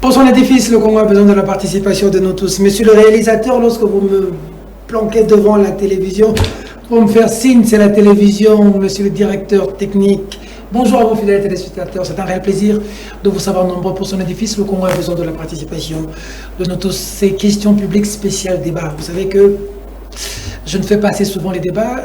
Pour son édifice, le Congo a besoin de la participation de nous tous. Monsieur le réalisateur, lorsque vous me planquez devant la télévision, pour me faire signe, c'est la télévision, monsieur le directeur technique. Bonjour à vous, fidèles téléspectateurs. C'est un réel plaisir de vous savoir nombreux pour son édifice. Le Congo a besoin de la participation de nous tous. Ces questions publiques spéciales débat. Vous savez que je ne fais pas assez souvent les débats.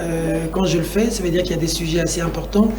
Quand je le fais, ça veut dire qu'il y a des sujets assez importants.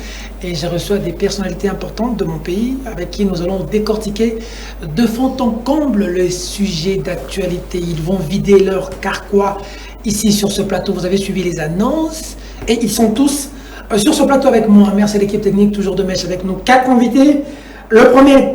Et je reçois des personnalités importantes de mon pays avec qui nous allons décortiquer de fond en comble les sujets d'actualité. Ils vont vider leur carquois ici sur ce plateau. Vous avez suivi les annonces et ils sont tous sur ce plateau avec moi. Merci à l'équipe technique, toujours de mèche avec nous. 4 invités. Le premier,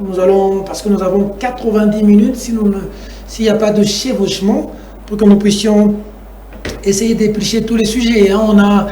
nous allons, parce que nous avons 90 minutes, s'il n'y a pas de chevauchement, pour que nous puissions essayer d'éplucher tous les sujets. On a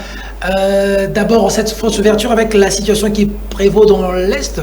d'abord cette fausse ouverture avec la situation qui prévaut dans l'Est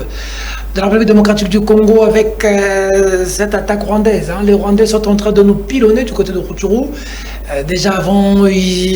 de la République démocratique du Congo avec cette attaque rwandaise. Les Rwandais sont en train de nous pilonner du côté de Rutshuru. Déjà avant,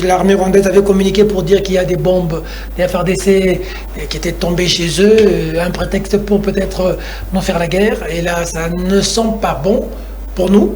l'armée rwandaise avait communiqué pour dire qu'il y a des bombes, des FARDC qui étaient tombées chez eux, un prétexte pour peut-être nous faire la guerre. Et là, ça ne sent pas bon pour nous.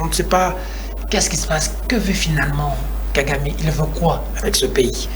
On ne sait pas qu'est-ce qui se passe, que veut finalement Kagame, il veut quoi avec ce pays?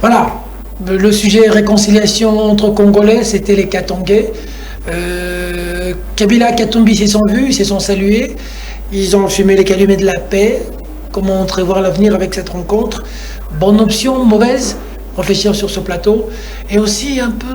Voilà, le sujet réconciliation entre Congolais, c'était les Katangais. Kabila, Katumbi, ils se sont vus, ils se sont salués, ils ont fumé les calumets de la paix. Comment entrevoir l'avenir avec cette rencontre? Bonne option, mauvaise? Réfléchir sur ce plateau. Et aussi un peu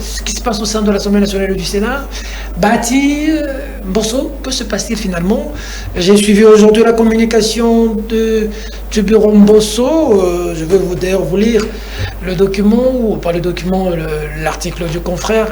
ce qui se passe au sein de l'Assemblée nationale et du Sénat. Bati, Mbosso, que se passe-t-il finalement? J'ai suivi aujourd'hui la communication du bureau Mbosso. Je vais d'ailleurs vous lire le document, ou pas le document, l'article du confrère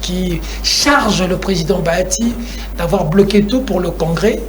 qui charge le président Bati d'avoir bloqué tout pour le Congrès.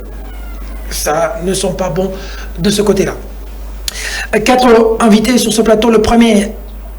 Ça ne sont pas bons de ce côté-là. 4 invités sur ce plateau. Le premier,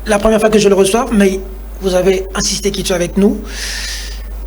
la première fois que je le reçois, mais vous avez insisté qu'il soit avec nous.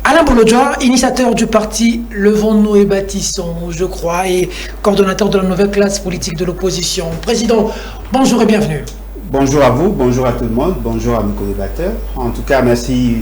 Alain Bolodjoa, initiateur du parti Levons-nous et bâtissons, je crois, et coordonnateur de la nouvelle classe politique de l'opposition. Président, bonjour et bienvenue. Bonjour à vous, bonjour à tout le monde, bonjour à mes co-débatteurs. En tout cas, merci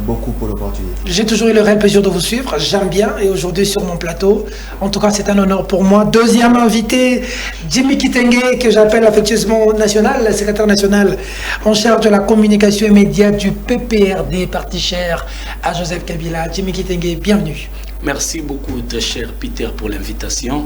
beaucoup pour l'opportunité. J'ai toujours eu le réel plaisir de vous suivre, j'aime bien, et aujourd'hui sur mon plateau, en tout cas c'est un honneur pour moi. Deuxième invité, Jimmy Kitenge, que j'appelle affectueusement national, le secrétaire national en charge de la communication immédiate du PPRD, parti cher à Joseph Kabila. Jimmy Kitenge, bienvenue. Merci beaucoup, très cher Peter, pour l'invitation.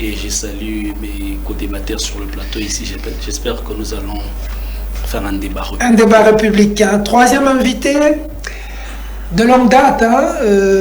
Et je salue mes co-débatteurs sur le plateau ici. J'espère que nous allons faire un débat républicain. Un débat républicain. Troisième invité de longue date,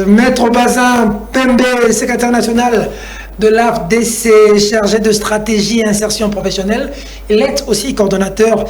Maître Bazin Pembe, secrétaire national de l'AFDC, chargé de stratégie et insertion professionnelle. Il est aussi coordonnateur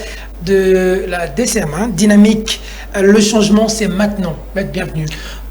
de la DCM, Dynamique. Le changement, c'est maintenant. Maître, bienvenue.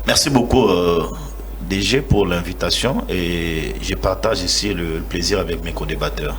Merci beaucoup. DG pour l'invitation et je partage ici le plaisir avec mes co-débatteurs.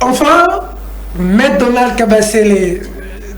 Enfin, Maître Donald Kabasele,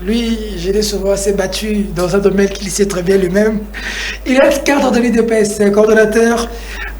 lui, je l'ai souvent assez battu dans un domaine qu'il sait très bien lui-même. Il est cadre de l'UDPS, coordonnateur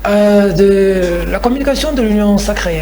de la communication de l'Union sacrée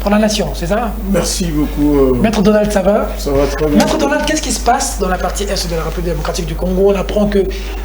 pour la nation, c'est ça? Merci beaucoup. Maître Donald, ça va? Ça va très bien. Maître Donald, qu'est-ce qui se passe dans la partie est de la République démocratique du Congo? On apprend que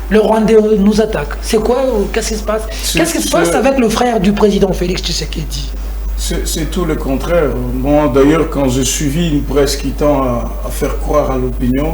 le Rwandais nous attaque. C'est quoi? Qu'est-ce qui se passe? Qu'est-ce qui se passe avec le frère du président Félix Tshisekedi? C'est tout le contraire. Moi, d'ailleurs, quand j'ai suivi une presse qui tend à faire croire à l'opinion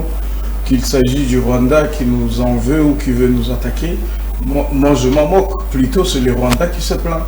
qu'il s'agit du Rwanda qui nous en veut ou qui veut nous attaquer, moi je m'en moque. Plutôt, c'est le Rwanda qui se plaint.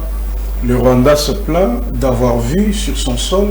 Le Rwanda se plaint d'avoir vu sur son sol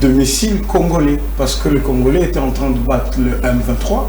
de missiles congolais, parce que le Congolais était en train de battre le M23,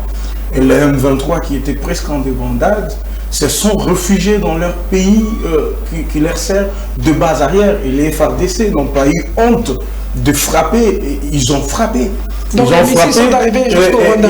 et le M23 qui était presque en débandade, se sont réfugiés dans leur pays qui leur sert de base arrière. Et les FARDC n'ont pas eu honte de frapper, ils ont frappé. Donc les missiles sont arrivés jusqu'au Rwanda.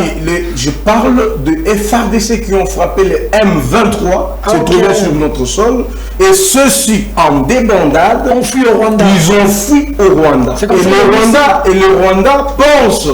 Je parle de FARDC qui ont frappé les M23, se trouvaient sur notre sol, et ceux-ci en débandade, ont fui au Rwanda. Ils ont fui au Rwanda. Et le Rwanda pense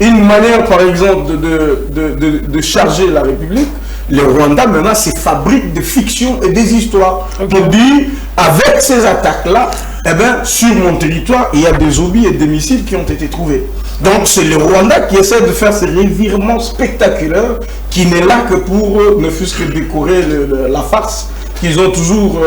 une manière, par exemple, de charger la République. Le Rwanda, maintenant, c'est fabrique de fiction et des histoires. Pour dire, avec ces attaques-là, eh bien, sur mon territoire, il y a des obus et des missiles qui ont été trouvés. Donc c'est le Rwanda qui essaie de faire ces revirements spectaculaires, qui n'est là que pour ne fût-ce que décorer la farce qu'ils ont toujours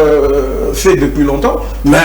fait depuis longtemps. Mais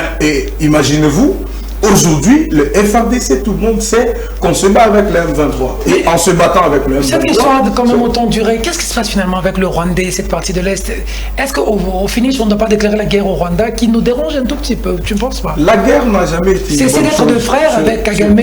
imaginez-vous, aujourd'hui, le FARDC, tout le monde sait qu'on se bat avec le M23. Et en se battant avec le M23... Cette histoire a quand même autant duré. Qu'est-ce qui se passe finalement avec le Rwandais, cette partie de l'Est? Est-ce qu'au finish, on ne doit pas déclarer la guerre au Rwanda, qui nous dérange un tout petit peu? Tu ne penses pas? La guerre n'a jamais été... C'est d'être de frères avec Kagame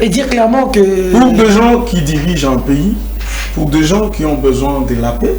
et dire clairement que... Pour des gens qui dirigent un pays, pour des gens qui ont besoin de la paix,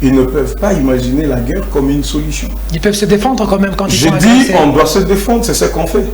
ils ne peuvent pas imaginer la guerre comme une solution. Ils peuvent se défendre quand même quand ils sont agressés. J'ai dit, on doit se défendre, c'est ce qu'on fait.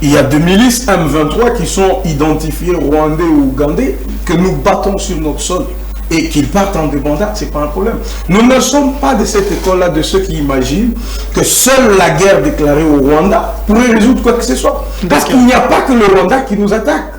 Il y a des milices M23 qui sont identifiées rwandais ou ougandais que nous battons sur notre sol. Et qu'ils partent en débandade, ce n'est pas un problème. Nous ne sommes pas de cette école-là, de ceux qui imaginent que seule la guerre déclarée au Rwanda pourrait résoudre quoi que ce soit. Parce qu'il n'y a pas que le Rwanda qui nous attaque.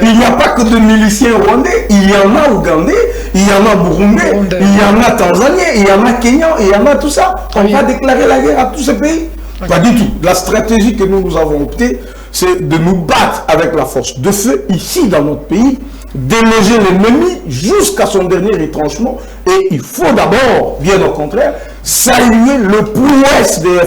Il n'y a pas que de miliciens rwandais, il y en a ougandais, il y en a burundais, il y en a tanzaniens, il y en a kenyans, il y en a tout ça. On va déclarer la guerre à tous ces pays? Pas du tout. La stratégie que nous avons optée, c'est de nous battre avec la force de feu ici dans notre pays, déloger l'ennemi jusqu'à son dernier retranchement. Et il faut d'abord, bien au contraire, saluer le prouesse des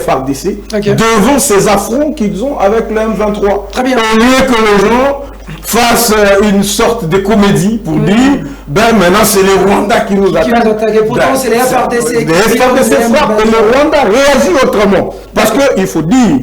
FARDC devant ces affronts qu'ils ont avec le M23. Très bien. Au lieu que les gens fassent une sorte de comédie pour dire, ben maintenant c'est le Rwanda qui nous attaque. Pourtant c'est les FARDC. Les FARDC frappent et le Rwanda réagit autrement. Parce qu'il faut dire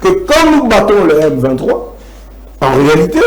que quand nous battons le M23, en réalité,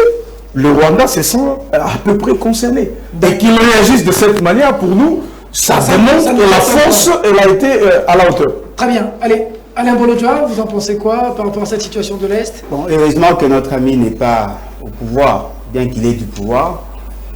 le Rwanda se sent à peu près concerné. Et qu'il réagisse de cette manière, pour nous, ça démontre que la force, elle a été à la hauteur. Très bien. Allez, Alain Bolodjoa, vous en pensez quoi par rapport à cette situation de l'Est? Bon, heureusement que notre ami n'est pas au pouvoir, bien qu'il ait du pouvoir,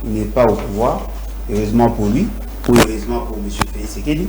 il n'est pas au pouvoir. Heureusement pour lui, ou heureusement pour M. Félix Tshisekedi.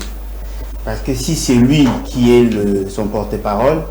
Parce que si c'est lui qui est son porte-parole,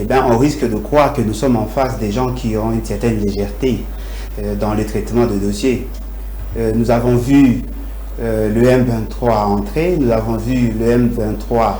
eh bien, on risque de croire que nous sommes en face des gens qui ont une certaine légèreté dans le traitement de dossiers. Nous avons vu le M23 entrer, nous avons vu le M23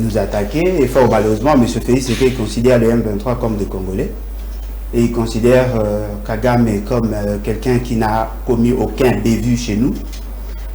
nous attaquer, et fort malheureusement, M. Félix Tshisekedi considère le M23 comme des Congolais, et il considère Kagame comme quelqu'un qui n'a commis aucun bévue chez nous.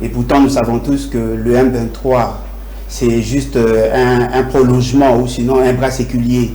Et pourtant, nous savons tous que le M23, c'est juste un prolongement ou sinon un bras séculier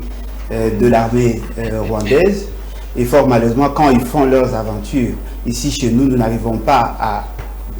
de l'armée rwandaise. Et fort malheureusement, quand ils font leurs aventures ici chez nous, nous n'arrivons pas à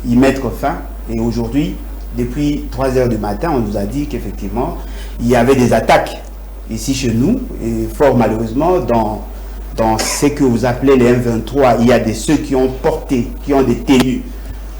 y mettre fin. Et aujourd'hui, depuis 3 h du matin, on nous a dit qu'effectivement, il y avait des attaques ici chez nous. Et fort malheureusement, dans ce que vous appelez les M23, il y a ceux qui ont porté, qui ont des tenues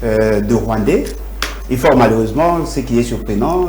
de Rwandais. Et fort malheureusement, ce qui est surprenant,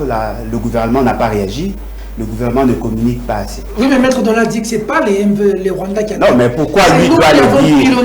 le gouvernement n'a pas réagi. Le gouvernement ne communique pas assez. Oui, mais Maître Donald dit que ce n'est pas les Rwandais qui attaquent. Non, mais pourquoi lui doit le dire?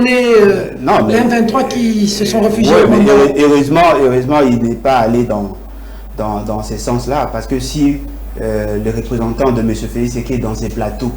Les M23 qui se sont réfugiés au Rwanda. Heureusement, il n'est pas allé dans ce sens-là. Parce que si le représentant de M. Félix Tshisekedi dans ses plateaux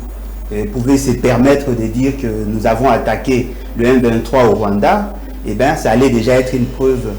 pouvait se permettre de dire que nous avons attaqué le M23 au Rwanda, eh bien, ça allait déjà être une preuve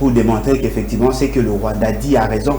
pour démontrer qu'effectivement, ce que le Rwanda dit a raison.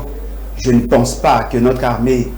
Je ne pense pas que notre armée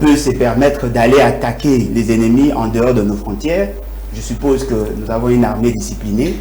peut se permettre d'aller attaquer les ennemis en dehors de nos frontières. Je suppose que nous avons une armée disciplinée,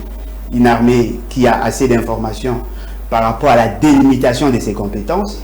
une armée qui a assez d'informations par rapport à la délimitation de ses compétences.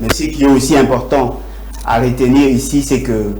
Mais ce qui est aussi important à retenir ici, c'est que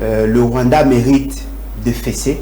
le Rwanda mérite de fesser,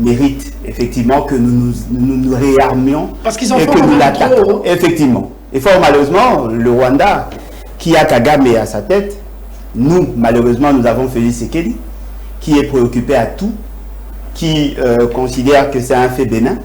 mérite effectivement que nous réarmions. Parce qu'ils en font que nous l'attaquions. Effectivement. Et fort malheureusement, le Rwanda, qui a Kagame à sa tête, nous, malheureusement, nous avons Félix Tshisekedi, qui est préoccupé à tout, qui considère que c'est un fait bénin,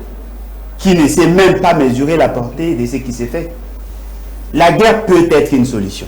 qui ne sait même pas mesurer la portée de ce qui s'est fait. La guerre peut être une solution.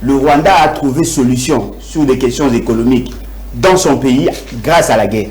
Le Rwanda a trouvé solution sur des questions économiques dans son pays grâce à la guerre.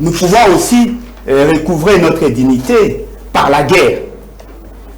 Nous pouvons aussi recouvrer notre dignité par la guerre.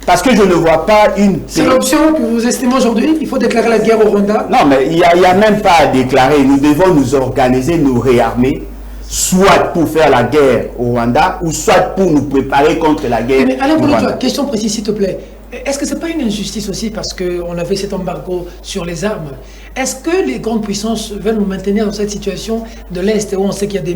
Parce que je ne vois pas une... C'est l'option que vous estimez aujourd'hui? Il faut déclarer la guerre au Rwanda? Non, mais il n'y a même pas à déclarer. Nous devons nous organiser, nous réarmer, soit pour faire la guerre au Rwanda, ou soit pour nous préparer contre la guerre. Mais Alain Bolodjoa, question précise s'il te plaît. Est-ce que ce n'est pas une injustice aussi parce qu'on avait cet embargo sur les armes? Est-ce que les grandes puissances veulent nous maintenir dans cette situation de l'Est où on sait qu'il y a des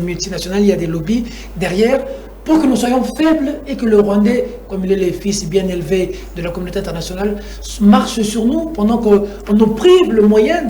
multinationales, il y a des lobbies derrière pour que nous soyons faibles et que le Rwandais, comme il est le fils bien élevé de la communauté internationale, marche sur nous pendant qu'on nous prive le moyen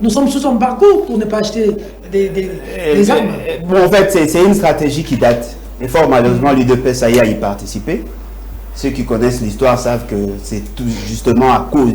nous sommes sous embargo pour ne pas acheter des armes. Bon, en fait, c'est une stratégie qui date. Et fort malheureusement, l'UDPS a y participé. Ceux qui connaissent l'histoire savent que c'est tout justement à cause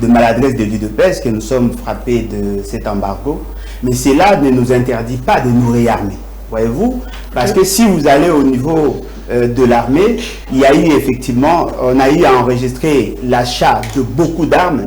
de maladresse de l'UDPS que nous sommes frappés de cet embargo. Mais cela ne nous interdit pas de nous réarmer, voyez-vous. Parce que si vous allez au niveau de l'armée, il y a eu effectivement, on a eu à enregistrer l'achat de beaucoup d'armes,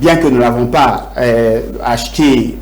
bien que nous n'avons pas acheté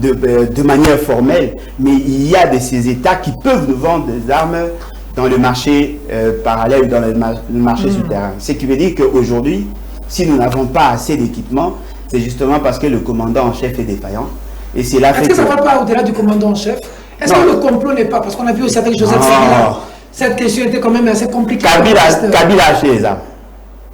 de manière formelle, mais il y a de ces États qui peuvent nous vendre des armes dans le marché parallèle, dans le marché souterrain. Ce qui veut dire qu'aujourd'hui, si nous n'avons pas assez d'équipement, c'est justement parce que le commandant en chef est défaillant. Et c'est là. Est-ce que ça ne va pas au-delà du commandant en chef? Est-ce que le complot n'est pas, parce qu'on a vu aussi avec Joseph Kabila, cette question était quand même assez compliquée. Kabila a acheté les armes.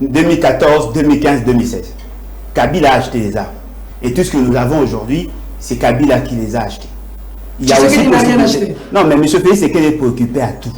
2014, 2015, 2016. Kabila a acheté les armes. Et tout ce que nous avons aujourd'hui, c'est Kabila qui les a achetés. Il y a aussi rien acheté. Non, mais M. Félix Tshisekedi est préoccupé à tout.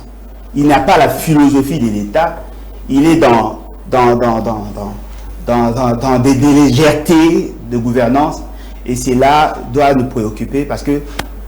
Il n'a pas la philosophie de l'État. Il est dans des légèretés de gouvernance. Et cela doit nous préoccuper parce que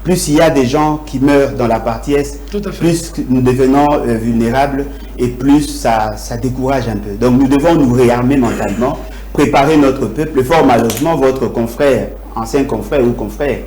plus il y a des gens qui meurent dans la partie Est, plus nous devenons vulnérables et plus ça décourage un peu. Donc nous devons nous réarmer mentalement, préparer notre peuple. Fort malheureusement, votre confrère, ancien confrère ou confrère,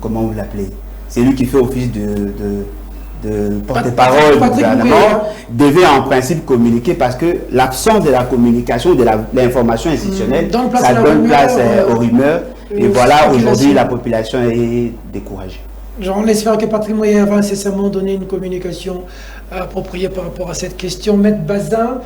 comment vous l'appelez? C'est lui qui fait office de porte-parole du gouvernement, devait en principe communiquer parce que l'absence de la communication, de l'information institutionnelle, ça donne place aux rumeurs. Et voilà, aujourd'hui, la population est découragée. On espère que Patrick Moyen va incessamment donner une communication appropriée par rapport à cette question. Maître Bazin,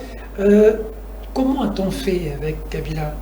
comment a-t-on fait avec Kabila?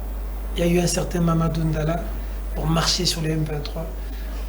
Il y a eu un certain Mamadou Ndala pour marcher sur les M23.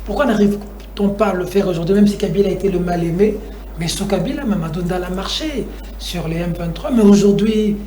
Pourquoi n'arrive-t-on pas à le faire aujourd'hui, même si Kabila a été le mal-aimé? Mais sous Kabila, Mamadou Ndala a marché sur les M23. Mais aujourd'hui,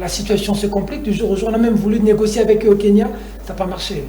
la situation se complique du jour au jour. On a même voulu négocier avec eux au Kenya, ça n'a pas marché.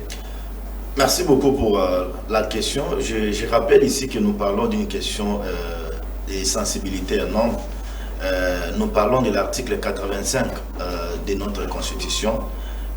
Merci beaucoup pour la question. Je rappelle ici que nous parlons d'une question des sensibilités énormes. Nous parlons de l'article 85 de notre Constitution.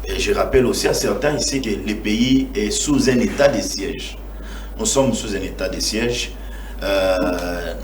Et je rappelle aussi à certains ici que le pays est sous un état de siège. Nous sommes sous un état de siège.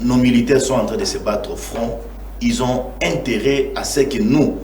Nos militaires sont en train de se battre au front. Ils ont intérêt à ce que nous,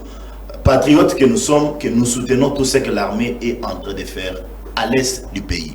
patriotes que nous sommes, que nous soutenons tout ce que l'armée est en train de faire à l'est du pays.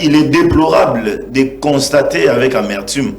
Il est déplorable de constater avec amertume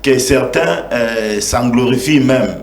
que certains s'en glorifient même.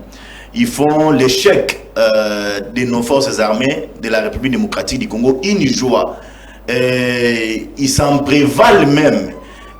Ils font l'échec de nos forces armées de la République démocratique du Congo une joie. Ils s'en prévalent même.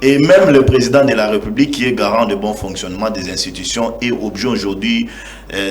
Et même le président de la République, qui est garant de bon fonctionnement des institutions, est objet aujourd'hui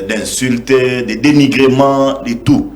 d'insultes, de dénigrements, de tout.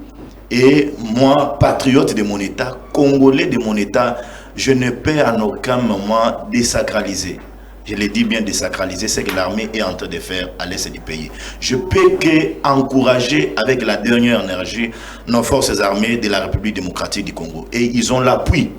Et moi, patriote de mon État, Congolais de mon État, je ne peux en aucun moment désacraliser. Je le dis bien désacraliser, c'est que l'armée est en train de faire à l'est du pays. Je peux qu'encourager avec la dernière énergie nos forces armées de la République démocratique du Congo. Et ils ont l'appui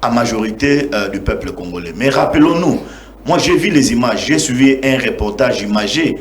à majorité du peuple congolais. Mais rappelons-nous, moi j'ai vu les images, j'ai suivi un reportage imagé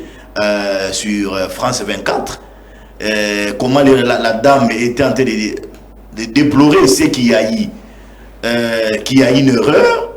sur France 24, comment la dame était en train de déplorer ce qu'il y a eu, qu'il y a une erreur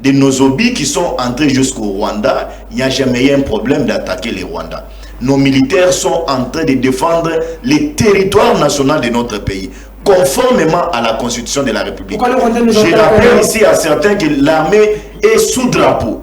de nos obis qui sont entrés jusqu'au Rwanda. Il n'y a jamais eu un problème d'attaquer les Rwandais. Nos militaires sont en train de défendre les territoires nationaux de notre pays, conformément à la Constitution de la République. Je rappelle ici à certains que l'armée est sous drapeau.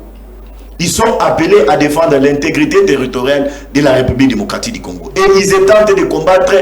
Ils sont appelés à défendre l'intégrité territoriale de la République démocratique du Congo. Et ils étaient en train de combattre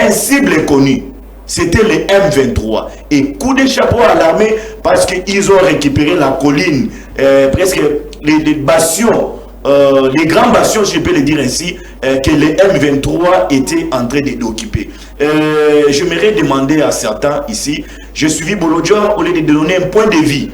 un cible connu. C'était les M23. Et coup de chapeau à l'armée parce qu'ils ont récupéré la colline, presque les bastions, les grands bastions, je peux le dire ainsi, que les M23 étaient en train d'occuper. J'aimerais demander à certains ici, je suis Bolodja, au lieu de donner un point de vue,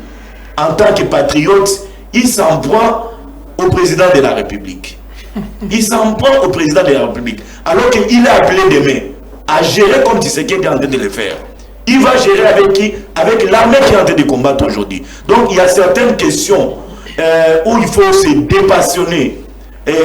en tant que patriote, il s'en prend au président de la République. Il s'en prend au président de la République. Alors qu'il est appelé demain à gérer comme Tshisekedi est en train de le faire. Il va gérer avec qui? Avec l'armée qui est en train de combattre aujourd'hui. Donc il y a certaines questions où il faut se dépassionner,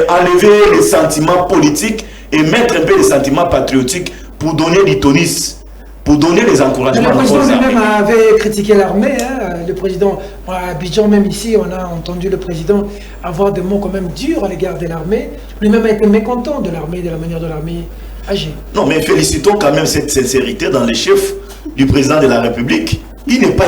enlever les sentiments politiques et mettre un peu les sentiments patriotiques pour donner du tonus, pour donner des encouragements. Le président lui-même avait critiqué l'armée. Hein. Le président, à Abidjan, même ici, on a entendu le président avoir des mots quand même durs à l'égard de l'armée. Lui-même a été mécontent de l'armée, de la manière de l'armée agir. Non, mais félicitons quand même cette sincérité dans les chefs du président de la République. Il n'est pas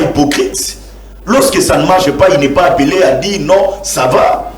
hypocrite. Lorsque ça ne marche pas, il n'est pas appelé à dire non, ça va.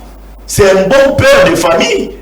C'est un bon père de famille.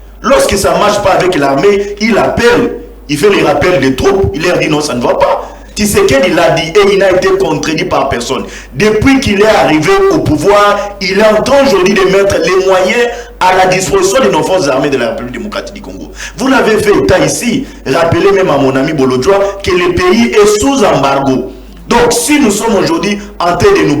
Lorsque ça ne marche pas avec l'armée, il appelle, il fait les rappels des troupes, il leur dit non, ça ne va pas. Tshisekedi il l'a dit et il n'a été contredit par personne. Depuis qu'il est arrivé au pouvoir, il est en train aujourd'hui de mettre les moyens à la disposition de nos forces armées de la République démocratique du Congo. Vous l'avez fait état ici, rappelez même à mon ami Bolodjoa que le pays est sous embargo. Donc si nous sommes aujourd'hui en train de nous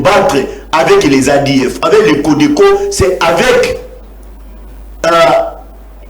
battre avec les ADF, avec les Codeco, c'est avec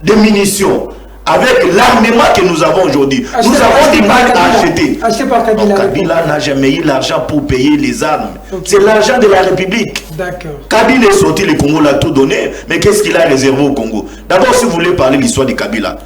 des munitions, avec l'armement que nous avons aujourd'hui. Nous avons des balles à acheter. Kabila n'a jamais eu l'argent pour payer les armes. Okay. C'est l'argent de la République. D'accord. Kabila est sorti, le Congo l'a tout donné, mais qu'est-ce qu'il a réservé au Congo? D'abord, si vous voulez parler de l'histoire de Kabila,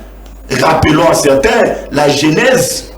rappelons à certains la genèse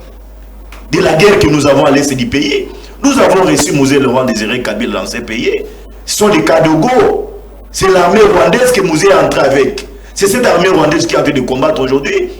de la guerre que nous avons à l'est du pays. Nous avons reçu Mouzé Laurent Désiré Kabila dans ces pays. Ce sont des Kadogo. C'est l'armée rwandaise que Mouzé est entré avec. C'est cette armée rwandaise qui a envie de combattre aujourd'hui.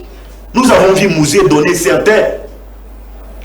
Nous avons vu Mouzé donner certains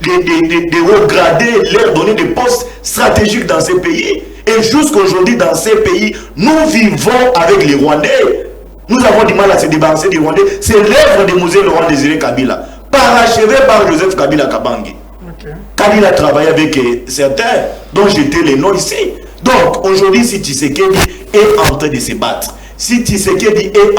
des hauts gradés, leur donner des postes stratégiques dans ces pays. Et jusqu'aujourd'hui, dans ces pays, nous vivons avec les Rwandais. Nous avons du mal à se débarrasser des Rwandais. C'est l'œuvre de Mouzé Laurent Désiré Kabila, parachevé par Joseph Kabila Kabange. Okay. Kabila a travaillé avec certains dont j'étais les noms ici. Donc aujourd'hui, si Tshisekedi est en train de se battre, si Tshisekedi est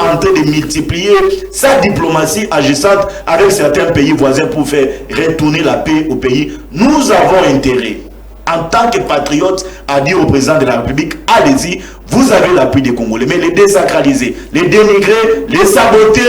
en train de multiplier sa diplomatie agissante avec certains pays voisins pour faire retourner la paix au pays, nous avons intérêt, en tant que patriotes, à dire au président de la République, allez-y, vous avez l'appui des Congolais, mais les désacraliser, les dénigrer, les saboter,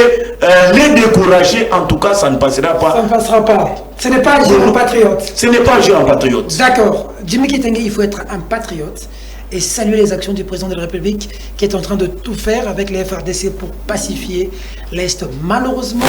les décourager, en tout cas, ça ne passera pas. Ça ne passera pas. Ce n'est pas agir en patriote. Ce n'est pas agir en patriote. D'accord. Jimmy Kitenge, il faut être un patriote et saluer les actions du président de la République qui est en train de tout faire avec les FRDC pour pacifier l'Est. Malheureusement,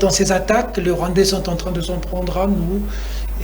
dans ces attaques, les Rwandais sont en train de s'en prendre à nous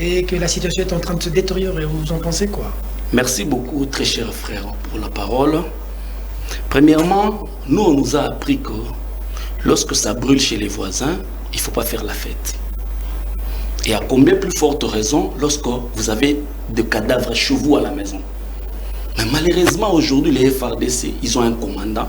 et que la situation est en train de se détériorer. Vous en pensez quoi? Merci beaucoup, très cher frère, pour la parole. Premièrement, nous, on nous a appris que lorsque ça brûle chez les voisins, il ne faut pas faire la fête. Et à combien plus forte raison lorsque vous avez des cadavres chez vous à la maison. Mais malheureusement, aujourd'hui, les FRDC, ils ont un commandant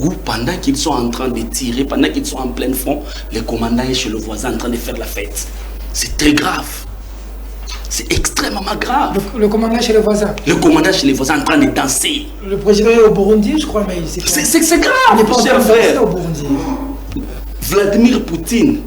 où pendant qu'ils sont en train de tirer, pendant qu'ils sont en plein front, le commandant est chez le voisin en train de faire la fête. C'est très grave. C'est extrêmement grave. Le commandant chez le voisin. Le commandant chez les voisins en train de danser. Le président est au Burundi, je crois, mais c'est grave, il n'est pas cher frère. Au Burundi. Vladimir Poutine,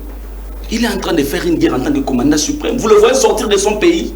il est en train de faire une guerre en tant que commandant suprême. Vous le voyez sortir de son pays.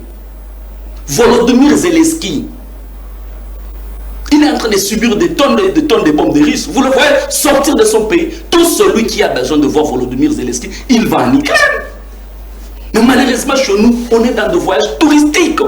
Volodymyr Zelensky, il est en train de subir des tonnes de bombes de Russes. Vous le voyez sortir de son pays. Tout celui qui a besoin de voir Volodymyr Zelensky, il va en Ukraine. Mais malheureusement, chez nous, on est dans des voyages touristiques.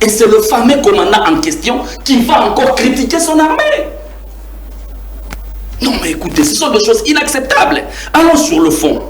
Et c'est le fameux commandant en question qui va encore critiquer son armée. Non mais écoutez, ce sont des choses inacceptables. Allons sur le fond.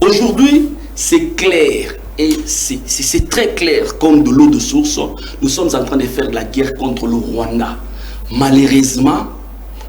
Aujourd'hui, c'est clair et c'est très clair comme de l'eau de source. Nous sommes en train de faire de la guerre contre le Rwanda. Malheureusement,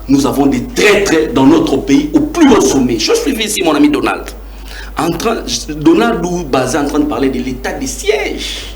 nous avons des traîtres dans notre pays au plus haut sommet. Je suis ici, mon ami Donald. Donald Bazé est en train de parler de l'état de siège.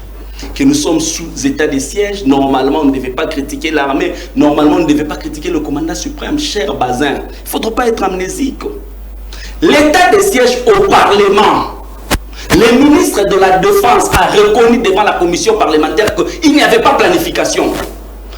Que nous sommes sous état de siège. Normalement, on ne devait pas critiquer l'armée. Normalement, on ne devait pas critiquer le commandant suprême. Cher Bazin, il ne faudra pas être amnésique. L'état de siège au Parlement. Le ministre de la Défense a reconnu devant la commission parlementaire qu'il n'y avait pas planification.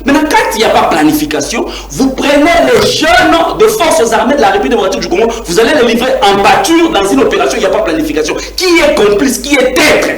Maintenant, quand il n'y a pas planification, vous prenez les jeunes de forces armées de la République démocratique du Congo, vous allez les livrer en pâture dans une opération, il n'y a pas planification. Qui est complice, qui est traître?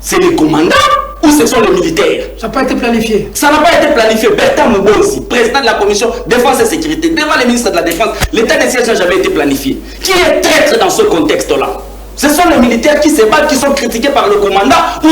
C'est les commandants ou ce sont les militaires? Ça n'a pas été planifié. Ça n'a pas été planifié. Bertrand Mubonzi, président de la commission défense et sécurité, devant les ministres de la Défense, l'état de siège n'a jamais été planifié. Qui est traître dans ce contexte-là? Ce sont les militaires qui se battent, qui sont critiqués par le commandant, ou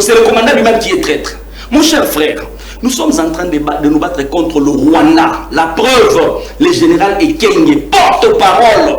c'est le commandant lui-même qui est traître? Mon cher frère, Nous sommes en train de nous battre contre le Rwanda. La preuve, le général Ekenge, porte-parole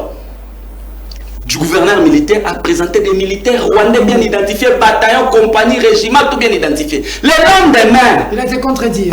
du gouverneur militaire, a présenté des militaires rwandais bien identifiés, bataillons, compagnie, régiment, tout bien identifié. Le lendemain, il a été contredit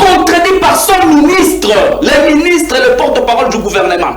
par son ministre, le ministre et le porte-parole du gouvernement.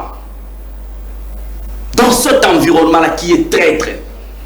Dans cet environnement-là qui est traître,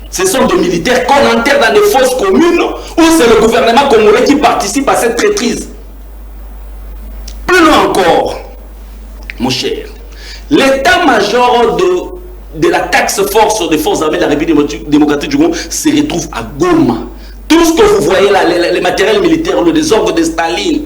ce sont des militaires qu'on enterre dans des fosses communes où c'est le gouvernement congolais qui participe à cette traîtrise. Plus loin encore, mon cher, l'état-major de la taxe force des forces armées de la République démocratique du Congo se retrouve à Goma. Tout ce que vous voyez là, les matériels militaires, le désordre de Staline,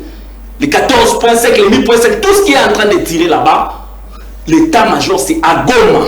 les 14.5, les 1000.5, tout ce qui est en train de tirer là-bas, l'état-major c'est à Goma.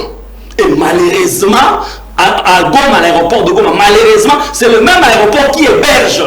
Et malheureusement, à Goma, l'aéroport de Goma, malheureusement, c'est le même aéroport qui héberge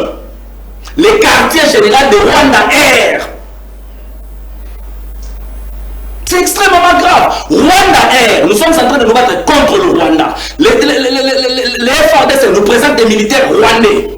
les quartiers généraux de Rwanda Air. C'est extrêmement grave. Rwanda Air, nous sommes en train de nous battre contre le Rwanda. Les FARDC nous présentent des militaires rwandais.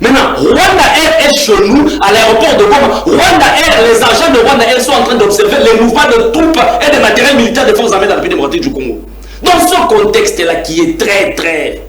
Maintenant, Rwanda Air est chez nous, à l'aéroport de Goma. Rwanda Air, les agents de Rwanda Air sont en train d'observer les mouvements de troupes et de matériel militaire des forces armées de la République démocratique du Congo. Dans ce contexte-là qui est très...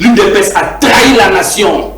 l'UDPS a trahi la nation.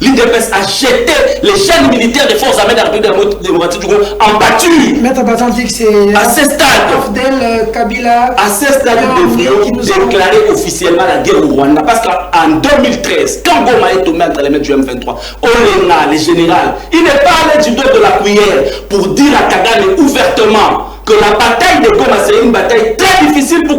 L'UDPS a jeté les jeunes militaires des forces armées de la République démocratique du Congo en battu. Maître Batantik, c'est à ce stade. Kabila. À ce stade, nous devrions déclarer officiellement la guerre au Rwanda. Parce qu'en 2013, quand Goma est tombé entre les mains du M23, Olena, les généraux, il n'est pas allé du dos de la cuillère pour dire à Kagame ouvertement que la bataille de Goma, c'est une bataille très difficile pour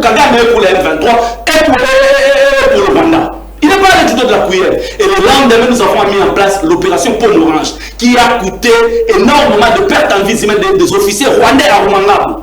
Kagame et pour les M23 et pour le Rwanda. Il n'est pas allé du dos de la cuillère. Et le lendemain, nous avons mis en place l'opération Pomme Orange, qui a coûté énormément de pertes en vie humaine des officiers rwandais à Rumangabo.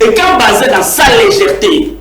Et quand basé dans sa légèreté,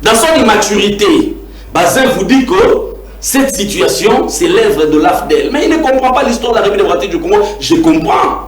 dans son immaturité, Bazin vous dit que cette situation, c'est l'œuvre de l'AFDEL. Mais il ne comprend pas l'histoire de la République démocratique du Congo. Je comprends.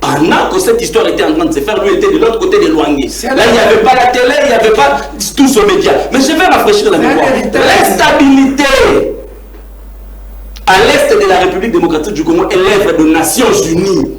Pendant que cette histoire était en train de se faire, lui était de l'autre côté de Luangi. Là, il n'y avait pas la télé, il n'y avait pas tout ce média. Mais je vais rafraîchir la mémoire. L'instabilité à l'est de la République démocratique du Congo est l'œuvre des Nations Unies.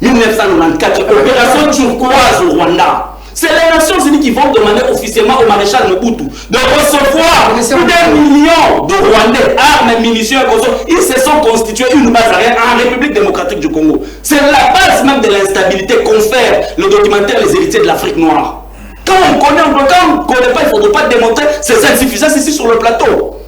1994, opération turquoise au Rwanda. C'est les Nations Unies qui vont demander officiellement au maréchal Mobutu de recevoir plus d'1 million de Rwandais, armes, munitions et consorts. Ils se sont constitués une base arrière en République démocratique du Congo. C'est la base même de l'instabilité confère le documentaire Les héritiers de l'Afrique noire. Quand on connaît, quand on ne connaît pas, il ne faudrait pas démontrer ces insuffisances ici sur le plateau.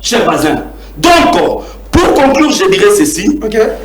Cher Bazin. Donc, pour conclure, je dirais ceci.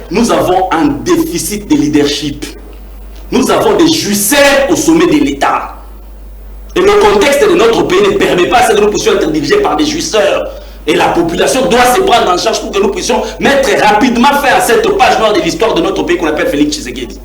Nous avons un déficit de leadership. Nous avons des jouisseurs au sommet de l'État. Et le contexte de notre pays ne permet pas que nous puissions être dirigés par des jouisseurs. Et la population doit se prendre en charge pour que nous puissions mettre rapidement fin à cette page noire de l'histoire de notre pays qu'on appelle Félix Tshisekedi.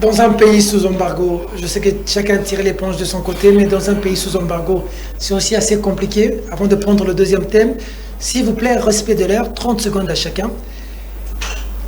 Dans un pays sous embargo, je sais que chacun tire l'éponge de son côté, mais dans un pays sous embargo, c'est aussi assez compliqué. Avant de prendre le deuxième thème, s'il vous plaît, respect de l'heure, 30 secondes à chacun.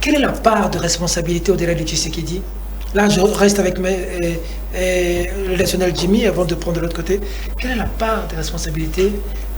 Quelle est la part de responsabilité au-delà de Tshisekedi? Là, je reste avec le national Jimmy avant de prendre de l'autre côté. Quelle est la part de responsabilité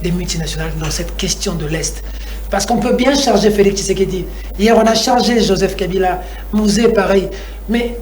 des multinationales dans cette question de l'Est? Parce qu'on peut bien charger Félix Tshisekedi. Hier, on a chargé Joseph Kabila, Mouzé, pareil. Mais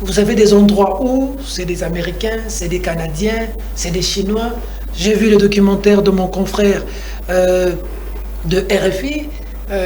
vous avez des endroits où c'est des Américains, c'est des Canadiens, c'est des Chinois. J'ai vu le documentaire de mon confrère de RFI.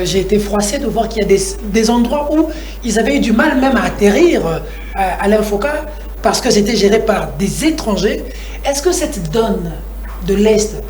J'ai été froissé de voir qu'il y a des endroits où ils avaient eu du mal même à atterrir à l'Infoca parce que c'était géré par des étrangers. Est-ce que cette donne de l'Est,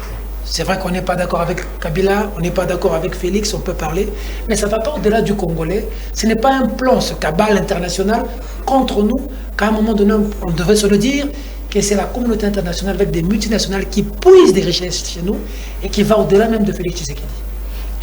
c'est vrai qu'on n'est pas d'accord avec Kabila, on n'est pas d'accord avec Félix, on peut parler, mais ça ne va pas au-delà du Congolais. Ce n'est pas un plan, ce cabal international contre nous, qu'à un moment donné, on devrait se le dire, que c'est la communauté internationale avec des multinationales qui puisent des richesses chez nous et qui va au-delà même de Félix Tshisekedi.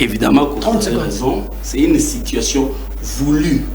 Évidemment, vous avez raison, c'est une situation voulue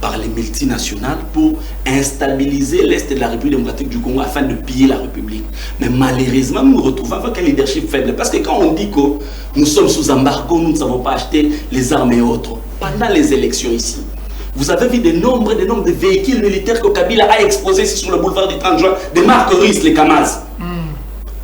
par les multinationales pour instabiliser l'Est de la République démocratique du Congo afin de piller la République. Mais malheureusement, nous nous retrouvons avec un leadership faible. Parce que quand on dit que nous sommes sous embargo, nous ne savons pas acheter les armes et autres, pendant les élections ici, vous avez vu des nombres de véhicules militaires que Kabila a exposés ici sur le boulevard du 30 juin, des marques russes, les Kamaz.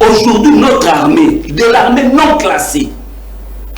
Aujourd'hui, notre armée, de l'armée non classée,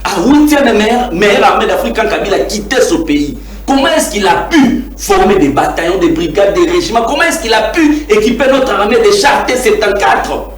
à 8e meilleure armée d'Afrique quand Kabila a quitté ce pays. Comment est-ce qu'il a pu former des bataillons, des brigades, des régiments? Comment est-ce qu'il a pu équiper notre armée des chars T-74?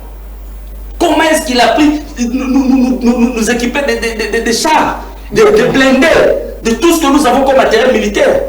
Comment est-ce qu'il a pu nous équiper des chars, des blindés, de tout ce que nous avons comme matériel militaire?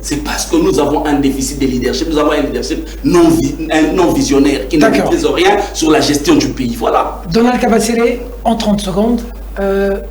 C'est parce que nous avons un déficit de leadership, nous avons un leadership non visionnaire qui ne maîtrise rien sur la gestion du pays. Voilà. Donald Kabasele, en 30 secondes,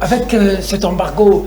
avec cet embargo,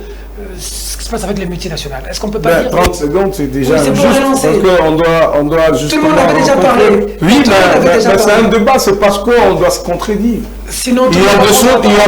ce qui se passe avec les multinationales, est-ce qu'on peut pas dire 30 secondes, c'est déjà oui, juste parce qu'on doit justement... Tout le monde avait déjà parlé. Oui, mais c'est un débat, c'est parce qu'on doit se contredire. Sinon, il y a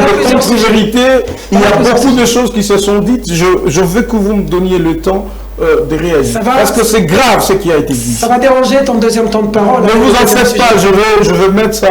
des contre-vérités, il y a beaucoup de choses qui se sont dites. Je veux que vous me donniez le temps de réagir. Parce que c'est grave ce qui a été dit. Ça va déranger ton deuxième temps de parole. Ne vous en faites pas, je veux mettre ça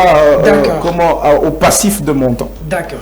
au passif de mon temps. D'accord.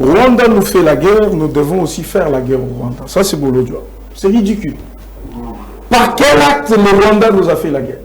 Rwanda nous fait la guerre, nous devons aussi faire la guerre au Rwanda. Ça, c'est Bolodjoa. C'est ridicule. Par quel acte le Rwanda nous a fait la guerre?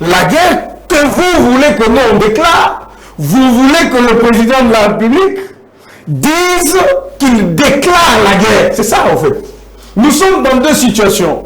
La guerre que vous voulez que nous on déclare. Vous voulez que le président de la République dise qu'il déclare la guerre. C'est ça, en fait. Nous sommes dans deux situations.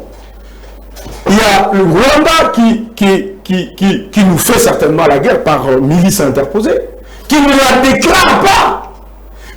Il y a le Rwanda qui nous fait certainement la guerre par milice interposée, qui ne la déclare pas.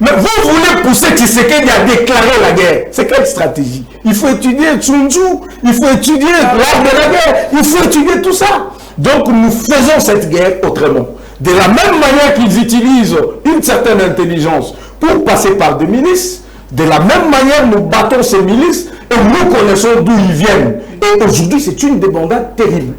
Mais vous voulez pousser Tshisekedi à déclarer la guerre. C'est quelle stratégie? Il faut étudier Tsun Tzu, il faut étudier l'art de la guerre, il faut étudier tout ça. Donc nous faisons cette guerre autrement. De la même manière qu'ils utilisent une certaine intelligence pour passer par des milices, de la même manière nous battons ces milices et nous connaissons d'où ils viennent. Et aujourd'hui c'est une débandade terrible.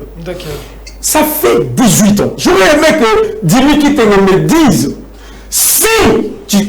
Ça fait 18 ans. J'aurais aimé que Dimitri Tengue me dise si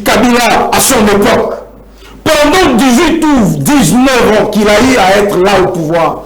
Kabila, à son époque, pendant 18 ou 19 ans qu'il a eu à être là au pouvoir,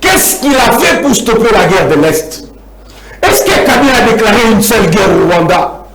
qu'est-ce qu'il a fait pour stopper la guerre de l'Est? Est-ce que Kabila a déclaré une seule guerre au Rwanda?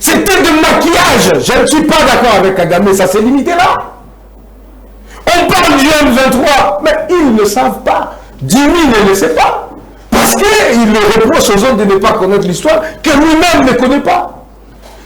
C'était de maquillage. Je ne suis pas d'accord avec Kagame, ça s'est limité là. On parle du M23, mais ils ne savent pas. Jimmy ne le sait pas. Parce qu'il le reproche aux autres de ne pas connaître l'histoire que lui-même ne connaît pas.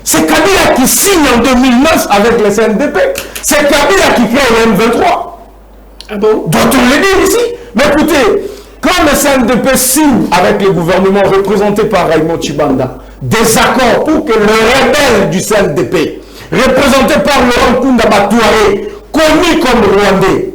C'est Kabila qui signe en 2009 avec le CNDP. C'est Kabila qui crée le M23. Ah bon? Doit-on le dire ici? Mais écoutez, quand le CNDP signe avec le gouvernement représenté par Raymond Tshibanda des accords pour que le rebelle du CNDP, représenté par Laurent Kunda Batouare, connu comme Rwandais,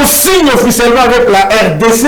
on signe officiellement avec la RDC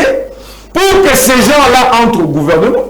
pour que ces gens-là entrent au gouvernement,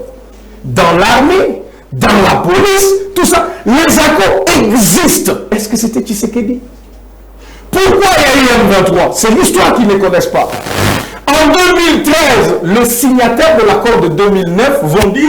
dans l'armée, dans la police, tout ça. Les accords existent. Est-ce que c'était Tshisekedi? Pourquoi il y a eu M23? C'est l'histoire qu'ils ne connaissent pas. En 2013, le signataire de l'accord de 2009 vont dire,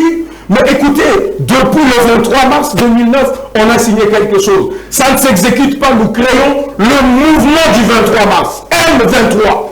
mais écoutez, depuis le 23 mars 2009, on a signé quelque chose. Ça ne s'exécute pas, nous créons le mouvement du 23 mars, M23.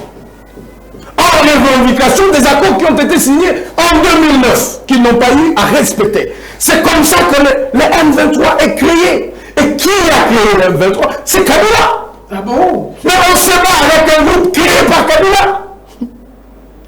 En revendication des accords qui ont été signés en 2009, qu'ils n'ont pas eu à respecter. C'est comme ça que le M23 est créé. Et qui a créé le M23? C'est Kabila. Ah bon? Mais on se bat avec un groupe créé par Kabila.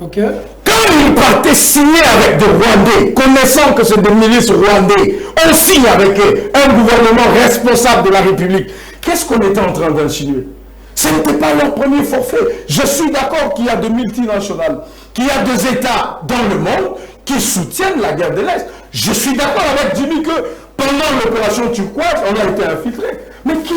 Ok. Quand ils partaient signer avec des Rwandais, connaissant que c'est des milices rwandais, on signe avec eux, un gouvernement responsable de la République. Qu'est-ce qu'on était en train d'insinuer? Ce n'était pas leur premier forfait. Je suis d'accord qu'il y a des multinationales, qu'il y a des États dans le monde qui soutiennent la guerre de l'Est. Je suis d'accord avec Jimmy que pendant l'opération Turquoise, on a été infiltré. Mais qui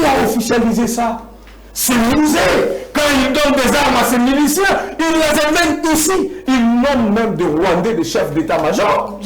a officialisé ça? C'est Mouzé. Quand il donne des armes à ses miliciens, il les emmène ici. Il nomme même des Rwandais, des chefs d'état-major.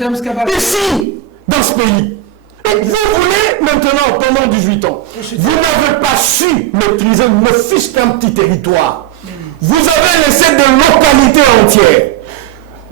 Ici, dans ce pays. Et vous voulez maintenant, pendant 18 ans, vous n'avez pas su maîtriser ne fût-ce qu'un petit territoire. Vous avez laissé des localités entières.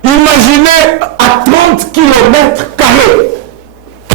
Imaginez à 30 km²,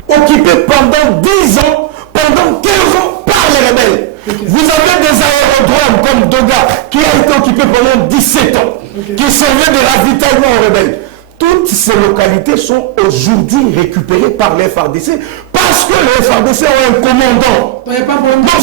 occupés pendant 10 ans, pendant 15 ans par les rebelles. Vous avez des aérodromes comme Doga qui a été occupé pendant 17 ans, qui servait de ravitaillement aux rebelles. Toutes ces localités sont aujourd'hui récupérées par les FARDC parce que les FARDC ont un commandant. Non,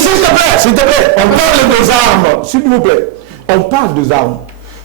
s'il te plaît, on parle des armes, s'il vous plaît. On parle des armes.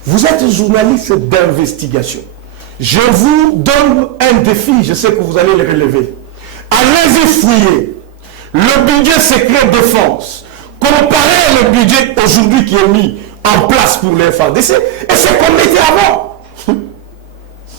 Vous êtes journaliste d'investigation. Je vous donne un défi, je sais que vous allez le relever. Allez-y fouiller le budget secret défense. Comparez le budget aujourd'hui qui est mis en place pour les FARDC et ce qu'on mettait avant.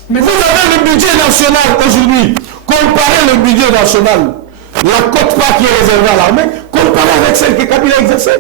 Mais vous avez le budget national aujourd'hui. Comparez le budget national, la quote-part qui est réservée à l'armée, comparez avec celle que Kabila a exercée.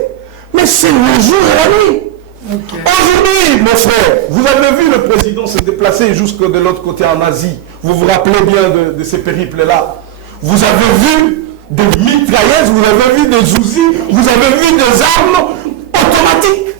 Mais c'est le jour et la nuit. Okay. Aujourd'hui, mon frère, vous avez vu le président se déplacer jusque de l'autre côté en Asie. Vous vous rappelez bien de ces périples-là. Vous avez vu des mitrailleuses, vous avez vu des Uzi, vous avez vu des armes automatiques.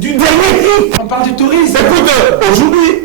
Du dernier cri. On parle du tourisme. Écoute,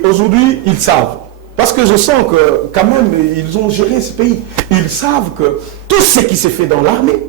aujourd'hui, ils savent. Parce que je sens que, quand même, ils ont géré ce pays. Ils savent que tout ce qui s'est fait dans l'armée,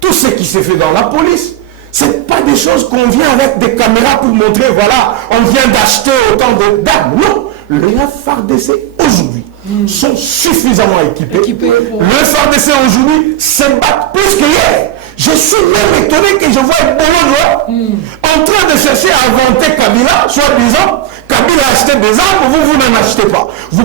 tout ce qui s'est fait dans la police, ce n'est pas des choses qu'on vient avec des caméras pour montrer, voilà, on vient d'acheter autant d'armes. Non, les FARDC aujourd'hui sont suffisamment équipés. Les FARDC aujourd'hui se battent plus qu'hier. Je suis même étonné que je vois Bolo en train de chercher à inventer Kabila, soi-disant, Kabila a acheté des armes, vous n'en achetez pas. Vous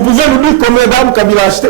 pouvez nous dire combien d'armes Kabila a acheté?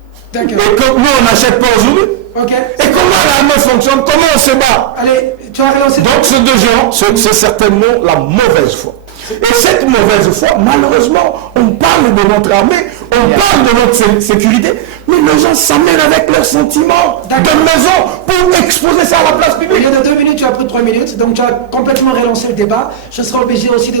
Et que nous, on n'achète pas aujourd'hui. Okay. Et comment l'armée fonctionne? Comment on se bat? Allez, tu as relancé. Donc ces deux géants, c'est certainement la mauvaise foi. Et cette mauvaise foi, malheureusement, on parle de notre armée, on parle de notre sécurité, mais les gens s'amènent avec leurs sentiments de maison pour exposer ça à la place publique. Il y a 2 minutes, tu as pris 3 minutes, donc tu as complètement relancé le débat. Je serai obligé aussi de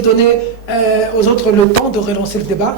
donner aux autres le temps de relancer le débat.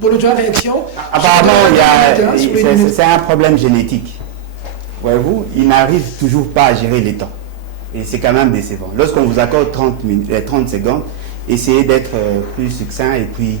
Bolo, tu as réaction? Apparemment, c'est un problème génétique. Voyez-vous, il n'arrive toujours pas à gérer les temps. Et c'est quand même décevant. Lorsqu'on vous accorde 30 secondes, essayez d'être plus succinct et puis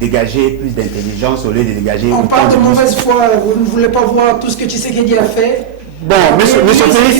dégager plus d'intelligence au lieu de dégager... On parle de mauvaise foi, vous ne voulez pas voir tout ce que Tshisekedi a fait. Bon, M. Félix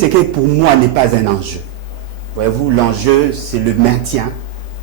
Sekedi, pour moi, n'est pas un enjeu. Voyez-vous, l'enjeu, c'est le maintien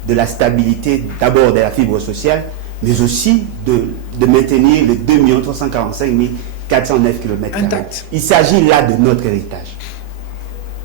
de la stabilité, d'abord de la fibre sociale, mais aussi de maintenir les 2 345 409 km. Intact. Il s'agit là de notre héritage.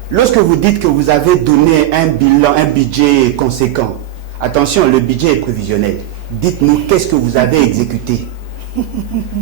Lorsque vous dites que vous avez donné un bilan, un budget conséquent, attention, le budget est prévisionnel. Dites-nous qu'est-ce que vous avez exécuté.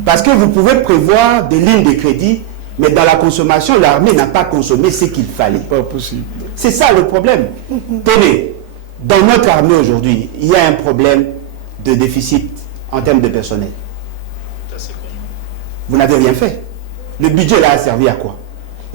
Parce que vous pouvez prévoir des lignes de crédit, mais dans la consommation, l'armée n'a pas consommé ce qu'il fallait. Pas possible. C'est ça le problème. Tenez, dans notre armée aujourd'hui, il y a un problème de déficit en termes de personnel. Vous n'avez rien fait. Le budget là a servi à quoi?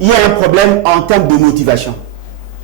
Il y a un problème en termes de motivation.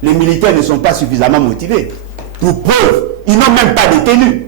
Les militaires ne sont pas suffisamment motivés. Pour preuve, ils n'ont même pas de tenue.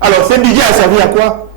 Alors, ce budget a servi à quoi?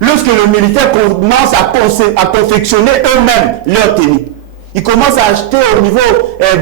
Lorsque les militaires commencent à confectionner eux-mêmes leur tenue, ils commencent à acheter au niveau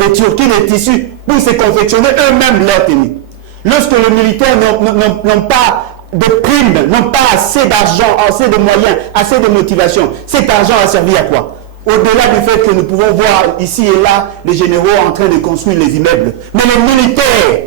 des Turquie des tissus pour se confectionner eux-mêmes leur tenue. Lorsque les militaires n'ont pas de primes, n'ont pas assez d'argent, assez de moyens, assez de motivation, cet argent a servi à quoi? Au-delà du fait que nous pouvons voir ici et là les généraux en train de construire les immeubles, mais les militaires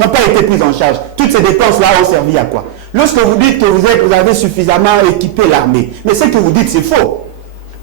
n'ont pas été pris en charge. Toutes ces dépenses-là ont servi à quoi? Lorsque vous dites que vous avez suffisamment équipé l'armée, mais ce que vous dites c'est faux.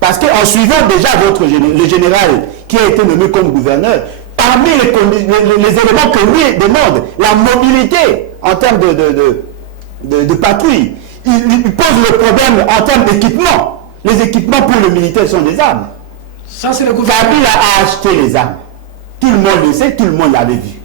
Parce qu'en suivant déjà le général qui a été nommé comme gouverneur, parmi les éléments que lui demande, la mobilité en termes de patrouille, il pose le problème en termes d'équipement. Les équipements pour le militaire sont des armes. Ça, c'est le gouvernement. Kabila a acheté les armes. Tout le monde le sait, tout le monde l'avait vu.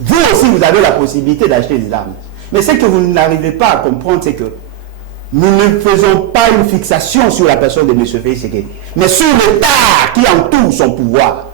Vous aussi, vous avez la possibilité d'acheter des armes. Mais ce que vous n'arrivez pas à comprendre, c'est que nous ne faisons pas une fixation sur la personne de M. Félix Sekedi, mais sur l'État qui entoure son pouvoir.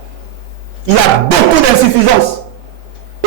Il y a beaucoup d'insuffisances.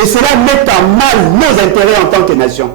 Et cela met en mal nos intérêts en tant que nation.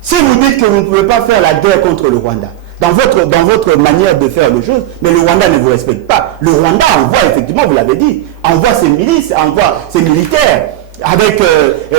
Si vous dites que vous ne pouvez pas faire la guerre contre le Rwanda, dans votre manière de faire les choses, mais le Rwanda ne vous respecte pas. Le Rwanda envoie, effectivement, vous l'avez dit, envoie ses milices, envoie ses militaires avec,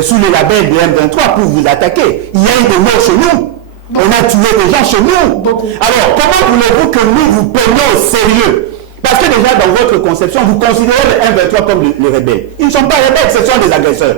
sous les labels de M23 pour vous attaquer. Il y a eu des morts chez nous. On a tué des gens chez nous. Alors, comment voulez-vous que nous vous prenions au sérieux? Parce que déjà, dans votre conception, vous considérez les M23 comme les rebelles. Ils ne sont pas rebelles, ce sont des agresseurs.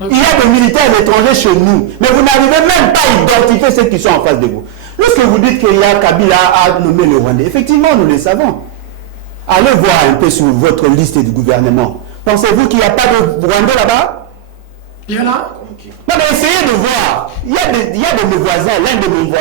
Il y a des militaires étrangers chez nous, mais vous n'arrivez même pas à identifier ceux qui sont en face de vous. Lorsque vous dites qu'il y a Kabila a nommé le Rwandais, effectivement, nous le savons. Allez voir un peu sur votre liste du gouvernement. Pensez-vous qu'il n'y a pas de Rwandais là-bas? Il y en a? Non, mais essayez de voir. Il y a de mes voisins, l'un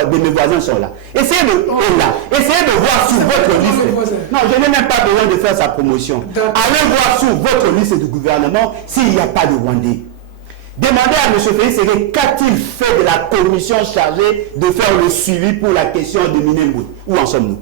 de mes voisins sont là. Essayez de voir sur votre liste. Non, je n'ai même pas besoin de faire sa promotion. Allez voir sur votre liste de gouvernement s'il n'y a pas de Rwandais. Demandez à M. Félix Tshisekedi qu'a-t-il fait de la commission chargée de faire le suivi pour la question de Minembwe. Où en sommes-nous?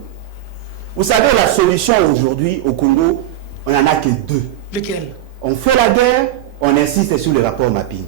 Vous savez, la solution aujourd'hui au Congo, on n'en a que deux. Lesquels? On fait la guerre, on insiste sur le rapport mapping.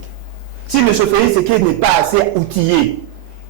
Si M. Félix Tshisekedi n'est pas assez outillé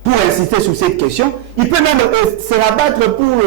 pour insister sur cette question, il peut même se rabattre pour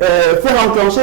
faire enclencher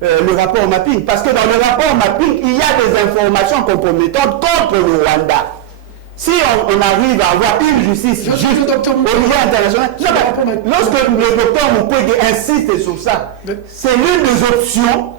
le rapport mapping. Parce que dans le rapport mapping, il y a des informations compromettantes contre le Rwanda. Si on arrive à avoir une justice juste au niveau international, lorsque le docteur Mukwege insiste sur ça, c'est l'une des options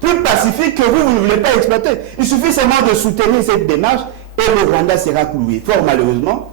plus pacifiques que vous ne voulez pas exploiter. Il suffit seulement de soutenir cette démarche et le Rwanda sera cloué. Fort malheureusement,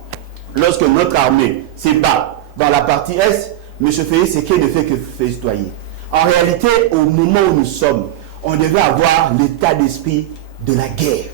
lorsque notre armée se bat dans la partie Est, M. Félix Tshisekedi ne fait que festoyer. En réalité, au moment où nous sommes, on devait avoir l'état d'esprit de la guerre.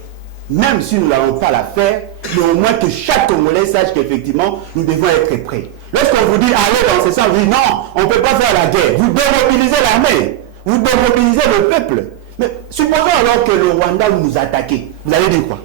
Même si nous n'allons pas la faire, mais au moins que chaque Congolais sache qu'effectivement, nous devons être prêts. Lorsqu'on vous dit allez dans ce sens, vous dites non, on ne peut pas faire la guerre. Vous démobilisez l'armée, vous démobilisez le peuple. Mais supposons alors que le Rwanda nous attaque. Vous allez dire quoi?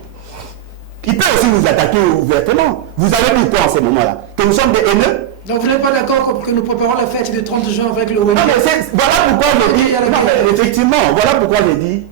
Il peut aussi nous attaquer ouvertement. Vous allez dire quoi en ce moment-là? Que nous sommes des haineux? Donc vous n'êtes pas d'accord que nous préparons la fête du 30 juin avec le Rwanda? Non, mais voilà pourquoi je dis, non, mais effectivement, voilà pourquoi je dis,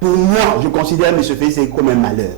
pour moi, je considère M. Félix comme un malheur.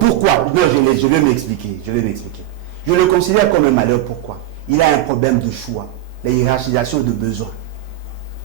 Pourquoi? Non, je vais m'expliquer. Je le considère comme un malheur. Pourquoi? Il a un problème de choix. La hiérarchisation de besoins.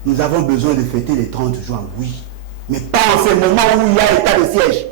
Nous avons besoin de fêter le 30 juin, oui. Mais pas en ce moment où il y a état de siège.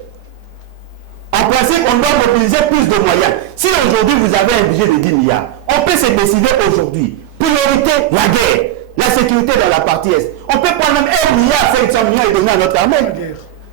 En principe, on doit mobiliser plus de moyens. Si aujourd'hui vous avez un budget de 10 milliards, on peut se décider aujourd'hui. Priorité, la guerre. La sécurité dans la partie Est. On peut prendre même 1 milliard, 500 millions et donner à notre armée.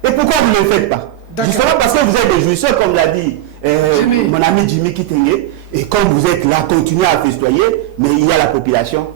Et pourquoi vous ne le faites pas? Justement parce que vous êtes des jouisseurs, comme l'a dit mon ami Jimmy Kitenge, et comme vous êtes là, continuez à festoyer, mais il y a la population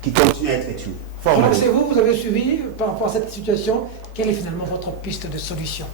qui continue à être tuée. Alors c'est vous avez suivi par rapport à cette situation, quelle est finalement votre piste de solution?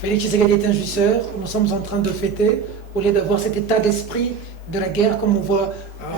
Félix Tshisekedi est un jouisseur, nous sommes en train de fêter, au lieu d'avoir cet état d'esprit de la guerre comme on voit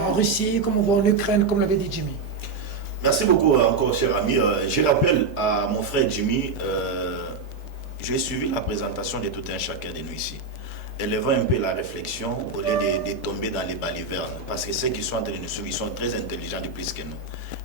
en Russie, comme on voit en Ukraine, comme l'avait dit Jimmy. Merci beaucoup encore, cher ami. Je rappelle à mon frère Jimmy, j'ai suivi la présentation de tout un chacun de nous ici, élevant un peu la réflexion au lieu de tomber dans les balivernes, parce que ceux qui sont en train de nous suivre, ils sont très intelligents de plus que nous.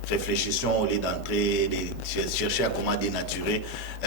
Réfléchissons au lieu d'entrer, de chercher à comment dénaturer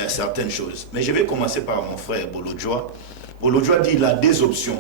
certaines choses. Mais je vais commencer par mon frère Bolodjoa. Bolodjoa dit qu'il a deux options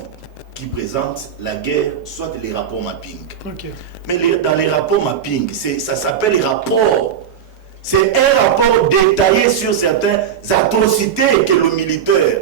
qui présentent la guerre, soit les rapports mapping. Okay. Mais dans les rapports mapping, ça s'appelle les rapports. C'est un rapport détaillé sur certaines atrocités que le militaire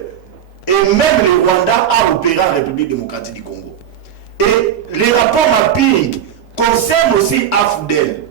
et même le Rwanda a opéré en République démocratique du Congo. Et les rapports mapping concernent aussi AFDEL.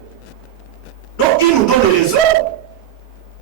Donc il nous donne raison.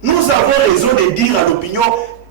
Nous avons raison de dire à l'opinion,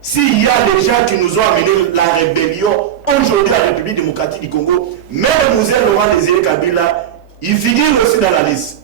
s'il y a des gens qui nous ont amené la rébellion aujourd'hui à la République démocratique du Congo, même Moussé Laurent Désiré Kabila, il figure aussi dans la liste.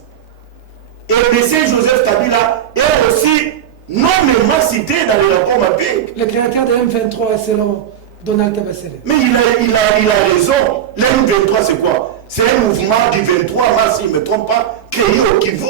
Et M. Joseph Kabila est aussi nommément cité dans le rapport mapping. Le créateur de M23, selon Donald Tabasele. Mais il a raison. Le M23, c'est quoi? C'est un mouvement du 23 mars, si je ne me trompe pas, créé au Kivu.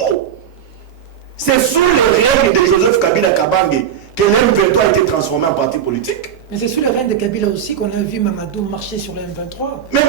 C'est sous les règles de Joseph Kabila Kabange que le M23 a été transformé en parti politique. Mais c'est sous le règne de Kabila aussi qu'on a vu Mamadou marcher sur le M23. Mais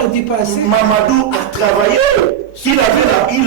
on ne dit pas assez. Mamadou a travaillé. Il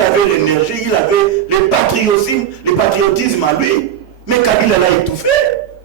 avait l'énergie, il avait le patriotisme à lui. Mais Kabila l'a étouffé.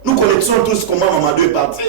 Nous connaissons tous comment Mamadou est parti.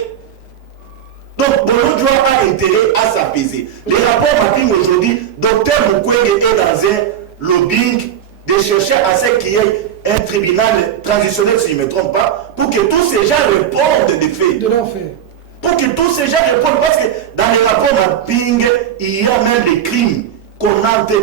Donc, Bolodjoa a intérêt à s'apaiser. Les rapports mapping aujourd'hui, Dr Mukwege est dans un lobbying de chercher à ce qu'il y ait un tribunal transitionnel, si je ne me trompe pas, pour que tous ces gens répondent des faits. De leurs faits. Pour que tous ces gens répondent, parce que dans les rapports mapping, il y a même des crimes qu'on a en train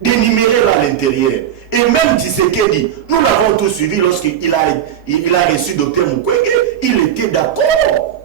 d'énumérer à l'intérieur. Et même Tshisekedi, nous l'avons tous suivi lorsqu'il a reçu Dr Mukwege, il était d'accord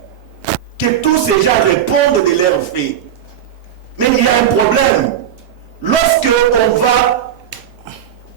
que tous ces gens répondent de leurs faits. Mais il y a un problème. Lorsque on va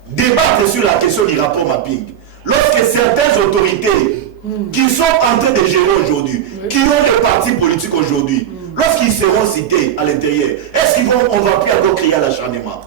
débattre sur la question du rapport mapping, lorsque certaines autorités qui sont en train de gérer aujourd'hui, qui ont des partis politiques aujourd'hui, lorsqu'ils seront cités à l'intérieur, est-ce qu'on va plus encore crier à l'acharnement?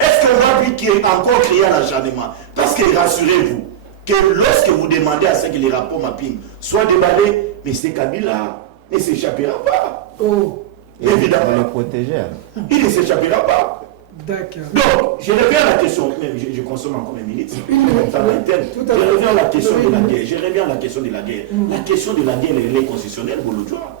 Est-ce qu'on va plus encore crier à l'acharnement? Parce pense que rassurez-vous, que lorsque vous demandez à ce que les rapports mapping soient déballés, M. Kabila ne s'échappera pas. Oh. Évidemment. On le protéger. Il ne s'échappera pas. D'accord. Donc, je reviens à la question, même je consomme encore mes minutes. Une minute, Dans l'interne. tout à fait. Je reviens à la question de la Oui. guerre. Je reviens à la question de la guerre. La question de la guerre, elle est constitutionnelle, Bolodjoa.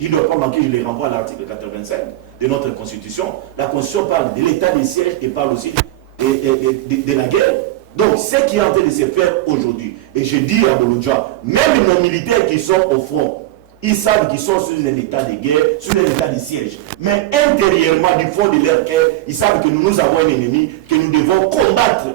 Il ne doit pas manquer, je les renvoie à l'article 85 de notre Constitution. La Constitution parle de l'état des sièges et parle aussi de la guerre. Donc, ce qui est en train de se faire aujourd'hui, et je dis à Bolodjoa, même nos militaires qui sont au front, ils savent qu'ils sont sur un état de guerre, sur un état de siège. Mais intérieurement, du fond de leur cœur, ils savent que nous avons un ennemi que nous devons combattre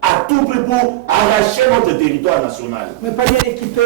à tout prix pour arracher notre territoire national. Mais pas bien équipé,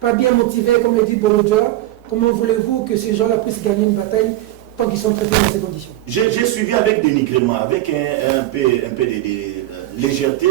pas bien motivé, comme le dit Bolodjoa. Comment voulez-vous que ces gens-là puissent gagner une bataille tant qu'ils sont traités dans ces conditions? J'ai suivi avec dénigrement, avec un peu de légèreté.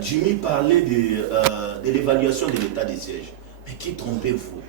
Jimmy parlait de l'évaluation de l'état des sièges. Mais qui trompez-vous?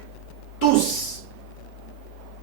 Tous,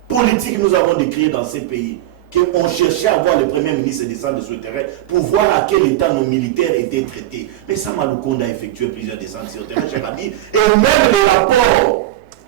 politiques, nous avons décrit dans ces pays qu'on cherchait à voir le Premier ministre descendre de ce terrain pour voir à quel état nos militaires étaient traités. Mais Sama Lukonde a effectué plusieurs descentes sur le terrain, cher ami. Et même les rapports,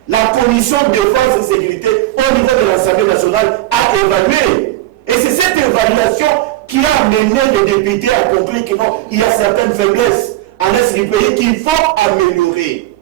la commission de défense et sécurité au niveau de l'Assemblée nationale a évalué. Et c'est cette évaluation qui a amené les députés à conclure qu'il y a certaines faiblesses à l'est du pays qu'il faut améliorer.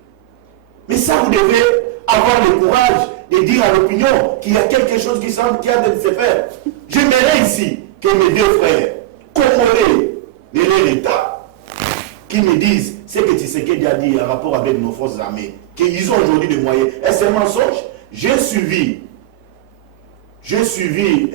Mais ça, vous devez avoir le courage de dire à l'opinion qu'il y a quelque chose qui semble qui a de se faire. J'aimerais ici que mes deux frères, congolais de leur État, qui me disent ce que Tshisekedi a dit en rapport avec nos forces armées, qu'ils ont aujourd'hui des moyens. Est-ce un mensonge? J'ai suivi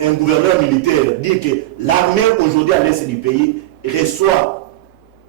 un gouverneur militaire dire que l'armée aujourd'hui à l'est du pays reçoit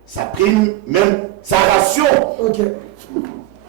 sa prime, même sa ration. Ok.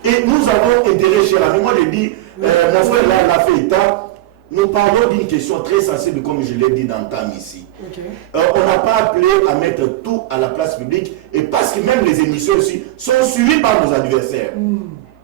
Et nous avons intérêt, cher ami, moi je dis, mon frère là, l'a fait état, nous parlons d'une question très sensible, comme je l'ai dit dans le temps ici. Okay. On n'a pas appelé à mettre tout à la place publique, et parce que même les émissions aussi sont suivies par nos adversaires.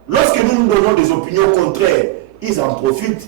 Lorsque nous nous donnons des opinions contraires, ils en profitent,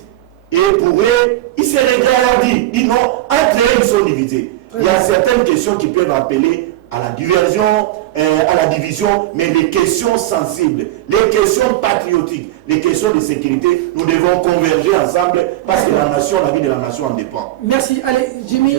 et pour eux, ils se regardent, ils disent non, entre eux, ils sont divisés. Il y a certaines questions qui peuvent appeler à la diversion, à la division, mais les questions sensibles, les questions patriotiques, les questions de sécurité, nous devons converger ensemble parce que la nation, la vie de la nation en dépend. Merci. Allez, Jimmy,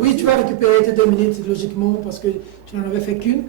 oui, tu vas récupérer tes 2 minutes, logiquement, parce que tu n'en avais fait qu'une.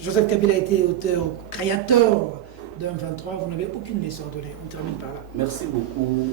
Joseph Kabila a été auteur, créateur d'un 23, vous n'avez aucune leçon à donner. On termine par là. Merci beaucoup,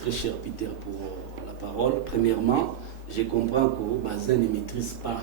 très cher Peter, pour la parole. Premièrement, je comprends que Bazin ne maîtrise pas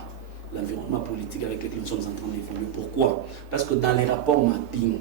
l'environnement politique avec lequel nous sommes en train d'évoluer. Pourquoi? Parce que dans les rapports mapping,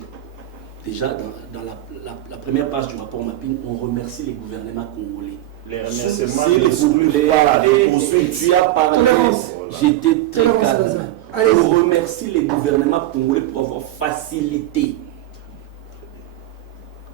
déjà dans la première page du rapport mapping, on remercie les gouvernements congolais. Les remerciements tu as parlé, j'étais très calme. On remercie les gouvernements congolais pour avoir facilité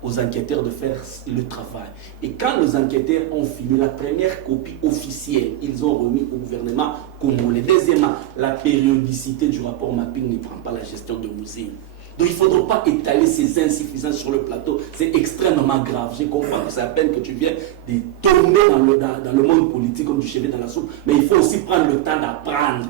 aux enquêteurs de faire le travail. Et quand les enquêteurs ont fini la première copie officielle, ils ont remis au gouvernement congolais. Deuxièmement, la périodicité du rapport mapping ne prend pas la gestion de l'usine. Donc il ne faudra pas étaler ces insuffisances sur le plateau. C'est extrêmement grave. Je comprends que c'est à peine que tu viens de tomber dans le monde politique comme du cheveu dans la soupe, mais il faut aussi prendre le temps d'apprendre.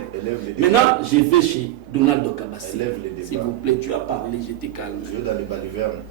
Maintenant, je vais chez Donald Okabasi. S'il vous plaît, tu as parlé, j'étais calme. Je vais dans les balivernes.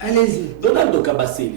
Allez-y. Donald Okabasi,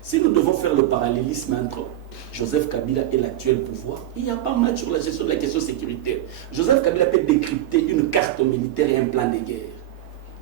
si nous devons faire le parallélisme entre Joseph Kabila et l'actuel pouvoir, il n'y a pas match sur la gestion de la question sécuritaire. Joseph Kabila peut décrypter une carte militaire et un plan de guerre.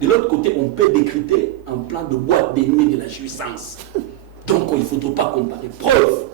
De l'autre côté, on peut décrypter un plan de boîte de nuit de la jouissance. Donc, il ne faut pas comparer. Preuve,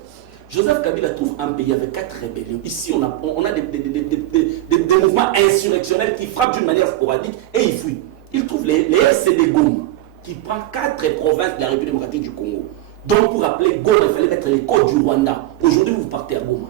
Joseph Kabila trouve un pays avec 4 rébellions. Ici, on a des mouvements insurrectionnels qui frappent d'une manière sporadique et ils fuient. Il trouve les RCD Goma, qui prend 4 provinces de la République démocratique du Congo. Donc, pour appeler Goma, il fallait mettre les côtes du Rwanda. Aujourd'hui, vous partez à Goma.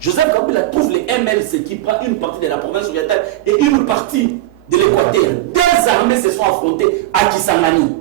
Joseph Kabila trouve les MLC qui prend une partie de la province orientale et une partie de l'Équateur. 2 armées se sont affrontées à Kisangani.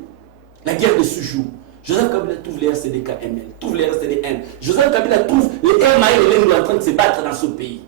La guerre de Sujou. Joseph Kabila trouve les RCD-KML, trouve les RCD-M. Joseph Kabila trouve les MAI et les en train de se battre dans ce pays.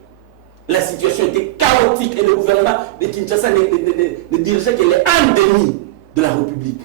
La situation était chaotique et le gouvernement de Kinshasa ne dirigeait que les endémies de la République.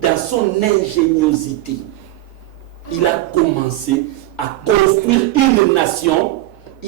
Dans son ingéniosité, il a commencé à construire une nation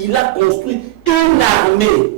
il a construit une armée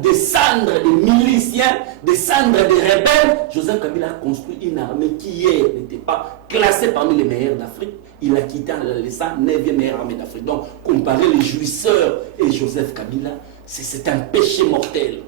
des cendres des miliciens, des cendres des rebelles. Joseph Kabila a construit une armée qui hier n'était pas classée parmi les meilleurs d'Afrique. Il a quitté en la laissant 9e meilleure armée d'Afrique. Donc, comparer les jouisseurs et Joseph Kabila, c'est un péché mortel.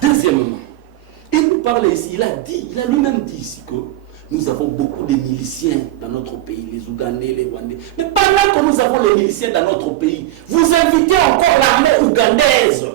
Deuxièmement, il nous parle ici, il a lui-même dit ici que nous avons beaucoup de miliciens dans notre pays, les Ougandais, les Rwandais. Mais pendant que nous avons les miliciens dans notre pays, vous invitez encore l'armée ougandaise.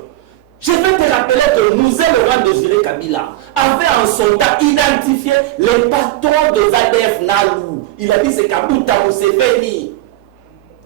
Je vais te rappeler que Mouzé Laurent Désiré Kabila avait un soldat identifié les patrons de ZADF Nalou. Il a dit c'est Kabuta Museveni.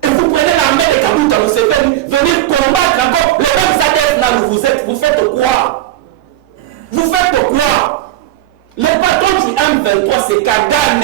Et vous prenez l'armée de Kabuta Museveni, venir combattre encore les mêmes ZADF Nalou. Vous faites quoi? Vous faites quoi? Les patrons du M23 c'est Kagame.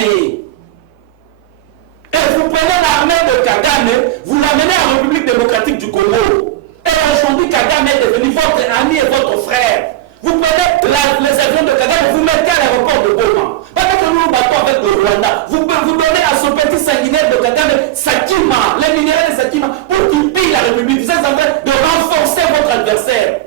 Et vous prenez l'armée de Kagame, vous l'amenez en République démocratique du Congo. Et aujourd'hui, Kagame est devenu votre ami et votre frère. Vous prenez les avions de Kagame, vous mettez à l'aéroport de Goma. Pendant que nous nous battons avec le Rwanda, vous donnez à ce petit sanguinaire de Kagame Sakima, les minéraux de Sakima, pour qu'il pille la République. Vous êtes en train de renforcer votre adversaire.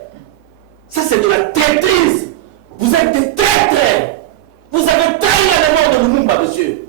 Ça, c'est de la traîtrise. Vous êtes des traîtres. Vous avez trahi la mémoire de Lumumba, monsieur.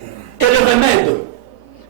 Et le remède,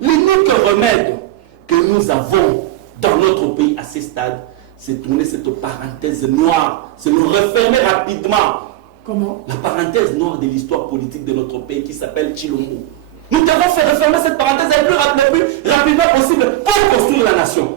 l'unique remède que nous avons dans notre pays à ce stade, c'est tourner cette parenthèse noire, c'est nous refermer rapidement. Comment? La parenthèse noire de l'histoire politique de notre pays qui s'appelle Chilombo. Nous devons faire refermer cette parenthèse le plus rapidement possible pour construire la nation.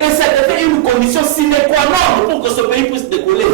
Et c'est une condition sine qua non pour que ce pays puisse décoller.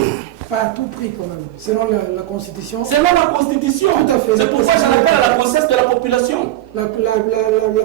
Pas à tout prix quand même, selon la Constitution. Selon la Constitution. Tout à fait. C'est pourquoi j'en appelle à la conscience de la population. La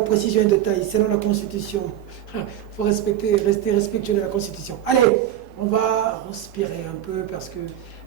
précision est de taille, selon la Constitution. Il faut rester respectueux de la Constitution. Allez, on va respirer un peu parce que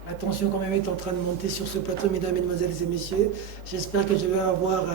la tension quand même est en train de monter sur ce plateau, mesdames, mesdemoiselles et messieurs. J'espère que je vais avoir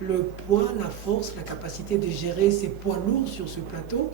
le poids, la force, la capacité de gérer ces poids lourds sur ce plateau.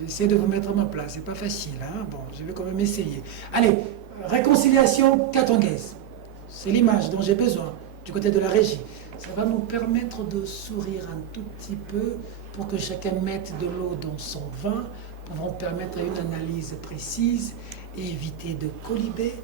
J'essaie de vous mettre à ma place, c'est pas facile, hein? Bon, je vais quand même essayer. Allez, réconciliation katongaise. C'est l'image dont j'ai besoin du côté de la régie. Ça va nous permettre de sourire un tout petit peu pour que chacun mette de l'eau dans son vin, pouvant permettre une analyse précise et éviter de colliber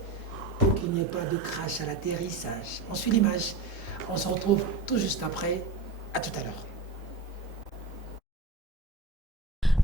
pour qu'il n'y ait pas de crash à l'atterrissage. On suit l'image. On se retrouve tout juste après. À tout à l'heure.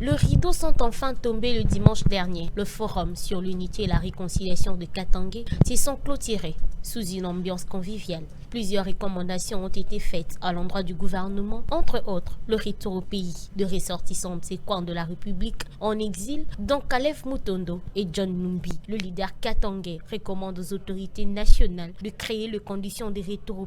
Le rideau sont enfin tombés le dimanche dernier. Le forum sur l'unité et la réconciliation de Katangé s'y sont clôturés sous une ambiance conviviale. Plusieurs recommandations ont été faites à l'endroit du gouvernement, entre autres le retour au pays de ressortissants de ces coins de la République en exil, dont Caleb Mutondo et John Numbi. Le leader Katangé recommande aux autorités nationales de créer les conditions de retour au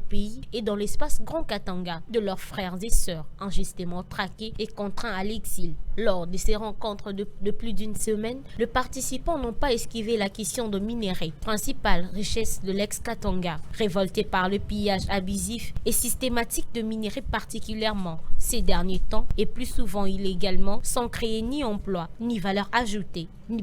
pays et dans l'espace Grand Katanga de leurs frères et sœurs injustement traqués et contraints à l'exil. Lors de ces rencontres de plus d'une semaine, les participants n'ont pas esquivé la question de minerais, principale richesse de l'ex-Katanga. Révoltés par le pillage abusif et systématique de minerais particulièrement ces derniers temps et plus souvent illégalement, sans créer ni emploi, ni valeur ajoutée, ni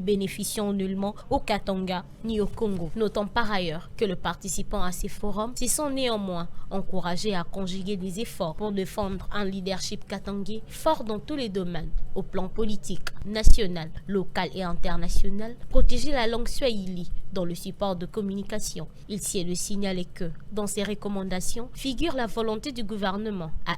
bénéficiant nullement au Katanga ni au Congo. Notons par ailleurs que les participants à ces forums se sont néanmoins encouragés à conjuguer des efforts pour défendre un leadership katangais fort dans tous les domaines, au plan politique, national, local et international, protéger la langue swahili dans le support de communication. Il s'y est de signaler que, dans ces recommandations, figure la volonté du gouvernement à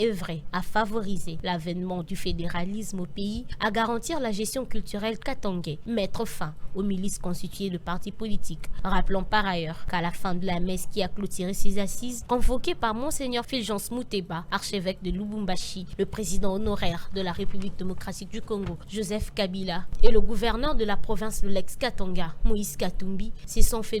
œuvrer, à favoriser l'avènement du fédéralisme au pays, à garantir la gestion culturelle katangais, mettre fin aux milices constituées de partis politiques. Rappelons par ailleurs qu'à la fin de la messe qui a clôturé ces assises, convoquée par Monseigneur Fulgence Muteba, archevêque de Lubumbashi, le président honoraire de la République démocratique du Congo, Joseph Kabila, et le gouverneur de la province de l'ex-Katanga, Moïse Katumbi, se sont fait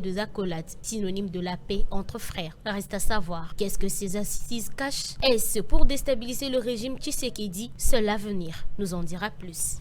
des accolades, synonymes de la paix entre frères. Reste à savoir, qu'est-ce que ces assises cachent? Est-ce pour déstabiliser le régime Tshisekedi? Seul l'avenir nous en dira plus.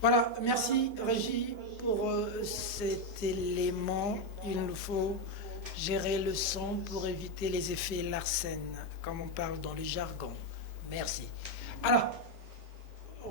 Voilà, merci Régie pour cet élément. Il nous faut gérer le son pour éviter les effets Larsen, comme on parle dans le jargon. Merci. Alors,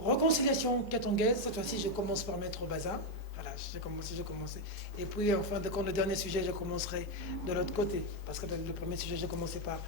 réconciliation katongaise, cette fois-ci je commence par mettre au bazar. Voilà, j'ai commencé. Et puis, enfin, quand le dernier sujet, je commencerai de l'autre côté. Parce que le premier sujet, j'ai commencé par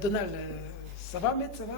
Donald, ça va, Maître, ça va?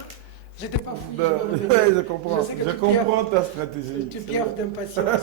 J'étais pas fou. Je comprends. Je comprends ta stratégie. Tu pierres d'impatience.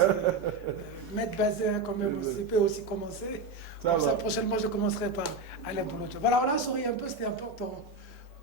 Maître Bazin, quand même, peut aussi commencer. Ça prochainement, je commencerai par Alain Boulot. Voilà, on a souri un peu, c'était important.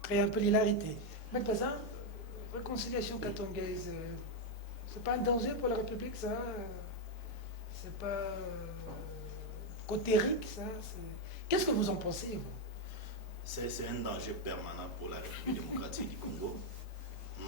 Créer un peu l'hilarité. Maître Bazin, réconciliation katongaise, c'est pas un danger pour la République, ça? C'est pas cotérique, ça? Qu'est-ce que vous en pensez, vous? C'est un danger permanent pour la République démocratique du Congo.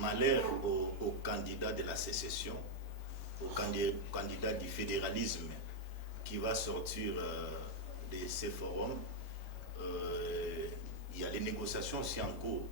Malheur aux candidats de la sécession, aux candidats du fédéralisme qui va sortir de ces forums. Il y a les négociations aussi en cours.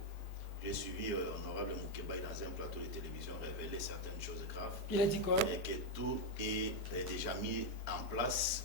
J'ai suivi Honorable Moukebaï dans un plateau de télévision révéler certaines choses graves. Il a dit quoi? Et que tout est déjà mis en place,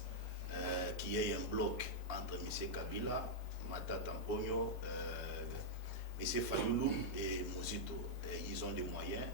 qu'il y ait un bloc entre M. Kabila, Matata Mpogno, M. Fayoulou et Mouzito. Ils ont des moyens,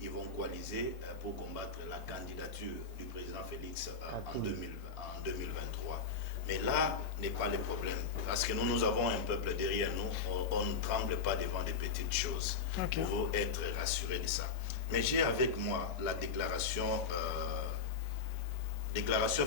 ils vont coaliser pour combattre la candidature du président Félix en 2023. Mais là n'est pas le problème, parce que nous avons un peuple derrière nous, on ne tremble pas devant des petites choses. Okay. Il faut être rassuré de ça. Mais j'ai avec moi la déclaration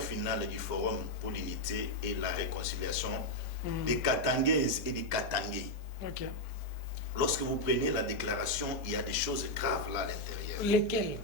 finale du Forum pour l'unité et la réconciliation des Katangaises et des Katangais. Okay. Lorsque vous prenez la déclaration, il y a des choses graves là à l'intérieur. Lesquelles?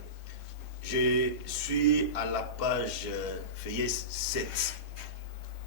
Je suis à la page feuillet 7.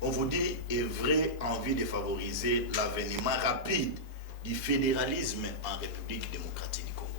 On vous dit, est vrai envie de favoriser l'avènement rapide du fédéralisme en République démocratique du Congo.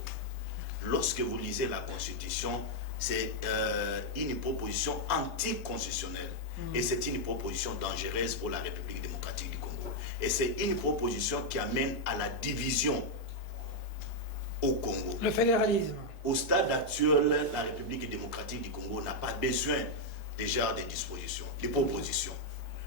Lorsque vous lisez la Constitution, c'est une proposition anticonstitutionnelle. Et c'est une proposition dangereuse pour la République démocratique du Congo. Et c'est une proposition qui amène à la division au Congo. Le fédéralisme. Au stade actuel, la République démocratique du Congo n'a pas besoin déjà de dispositions, de propositions.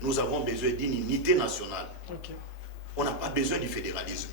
Nous avons besoin d'une unité nationale. Okay. On n'a pas besoin du fédéralisme.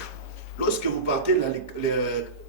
Lorsque vous partez de la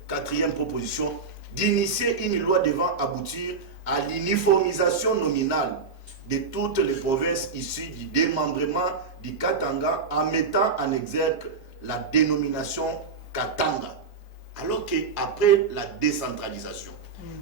quatrième proposition, d'initier une loi devant aboutir à l'uniformisation nominale de toutes les provinces issues du démembrement du Katanga en mettant en exergue la dénomination Katanga. Alors qu'après la décentralisation,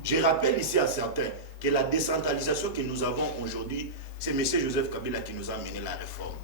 je rappelle ici à certains que la décentralisation que nous avons aujourd'hui, c'est M. Joseph Kabila qui nous a mené la réforme.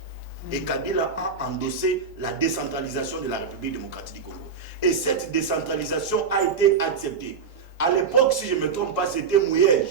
Et Kabila a endossé la décentralisation de la République démocratique du Congo. Et cette décentralisation a été acceptée. À l'époque, si je ne me trompe pas, c'était Mouyej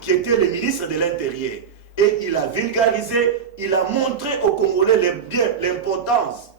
qui était le ministre de l'Intérieur. Et il a vulgarisé, il a montré aux Congolais l'importance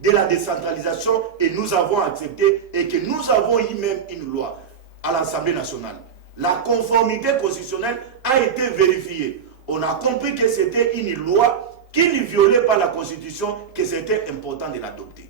de la décentralisation et nous avons accepté et que nous avons eu même une loi à l'Assemblée nationale. La conformité constitutionnelle a été vérifiée. On a compris que c'était une loi qui ne violait pas la Constitution, que c'était important de l'adopter.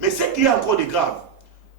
Mais ce qui est encore de grave,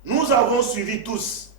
nous avons suivi tous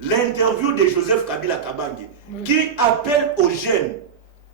l'interview de Joseph Kabila Kabange qui appelle aux jeunes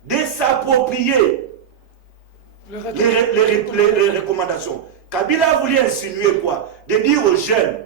de s'approprier les recommandations. Kabila a voulu insinuer quoi? De dire aux jeunes,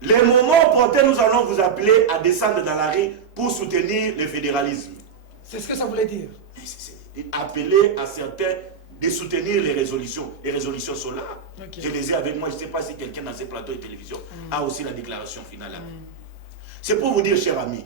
les moments opportuns, nous allons vous appeler à descendre dans la rue pour soutenir le fédéralisme. C'est ce que ça voulait dire. Appeler à certains de soutenir les résolutions. Les résolutions sont là. Okay. Je les ai avec moi. Je ne sais pas si quelqu'un dans ces plateaux de télévision a aussi la déclaration finale. C'est pour vous dire, chers amis,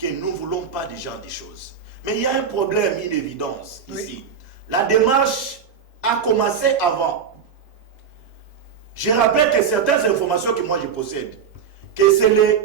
que nous ne voulons pas de genre de choses. Mais il y a un problème, une évidence ici. La démarche a commencé avant. Je rappelle que certaines informations que moi je possède, que c'est les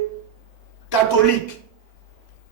catholiques.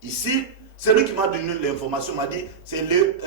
Ici, celui qui m'a donné l'information m'a dit, c'est le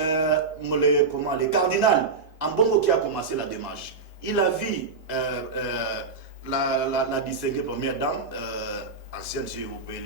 cardinal Ambongo qui a commencé la démarche. Il a vu la distinguée première dame, ancienne, si vous pouvez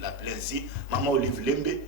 l'appeler ainsi, Maman Olive Lembe.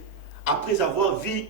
Après avoir vu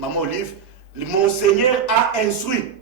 Maman Olive, le Monseigneur a instruit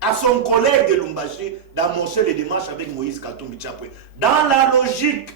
à son collègue de Lumbashi d'amorcer les démarches avec Moïse Katumbi Tchapwe, dans la logique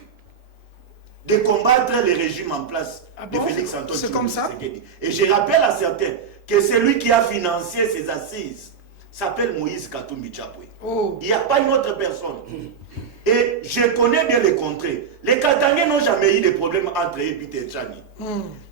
de combattre les régimes en place de Félix Antoine. C'est comme ça. Et je rappelle à certains que celui qui a financé ces assises s'appelle Moïse Katumbi Tchapwe. Il n'y a pas une autre personne. Et je connais bien les contrées. Les Katangais n'ont jamais eu de problème entre eux et Peter Chani.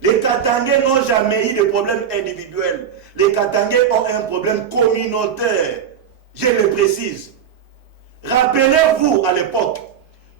Les Katangais n'ont jamais eu de problème individuel. Les Katangais ont un problème communautaire. Je le précise. Rappelez-vous à l'époque,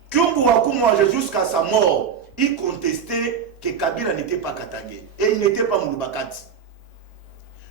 Kyungu Wakumwa jusqu'à sa mort, il contestait que Kabila n'était pas Katangais. Et il n'était pas Moulubakati.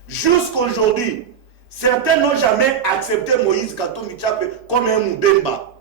Jusqu'aujourd'hui, certains n'ont jamais accepté Moïse Katumbi Tshapé comme un Moubemba.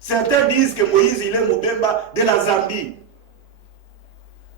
Certains disent que Moïse il est Moubemba de la Zambie.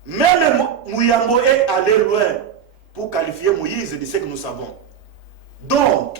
Même Mouyambo est allé loin pour qualifier Moïse de ce que nous savons. Donc,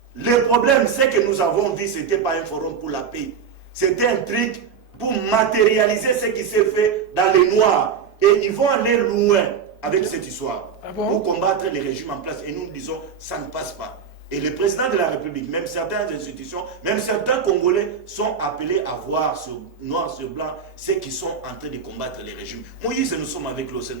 le problème c'est que nous avons vu, ce n'était pas un forum pour la paix. C'était un truc pour matérialiser ce qui s'est fait dans les Noirs. Et ils vont aller loin avec cette histoire. Pour combattre les régimes en place. Et nous disons, ça ne passe pas. Et le président de la République, même certaines institutions, même certains Congolais sont appelés à voir sur noir sur blanc ceux qui sont en train de combattre les régimes. Moïse, nous sommes avec le sein de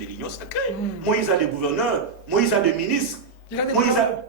l'Union sacrée. Moïse a des gouverneurs, Moïse a des ministres. Moïse a...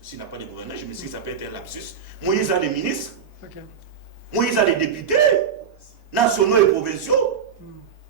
S'il n'a pas de gouverneurs, je me suis dit que ça peut être un lapsus. Moïse a des ministres. Moïse a des députés nationaux et provinciaux.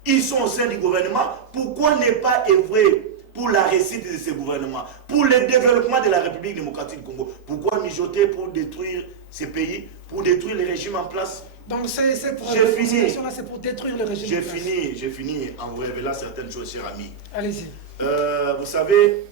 Ils sont au sein du gouvernement. Pourquoi ne pas œuvrer pour la réussite de ces gouvernements, pour le développement de la République démocratique du Congo? Pourquoi mijoter pour détruire ces pays, pour détruire les régimes en place? Donc c'est pour c'est pour détruire le régime. J'ai fini en vous révélant certaines choses, chers amis. Allez-y. Vous savez,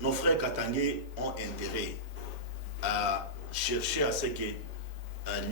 nos frères Katangais ont intérêt à chercher à ce que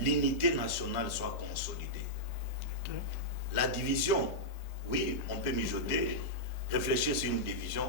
l'unité nationale soit consolidée. La division, oui, on peut mijoter, réfléchir sur une division.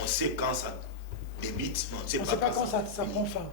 On sait quand ça débite, mais on ne sait pas quand ça prend fin.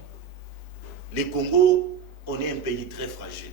Les Congo, on est un pays très fragile.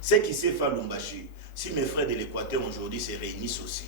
Ce qui s'est fait à Lumbashi, si mes frères de l'Équateur aujourd'hui se réunissent aussi,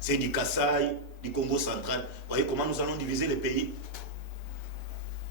c'est du Kasaï, du Congo central. Vous voyez comment nous allons diviser les pays?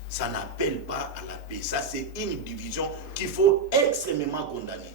Ça n'appelle pas à la paix. Ça, c'est une division qu'il faut extrêmement condamner.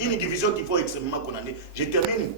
Une division qu'il faut extrêmement condamner. Je termine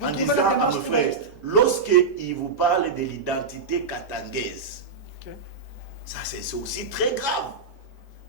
en disant à mes frères, lorsqu'ils vous parlent de l'identité katangaise, ça c'est aussi très grave.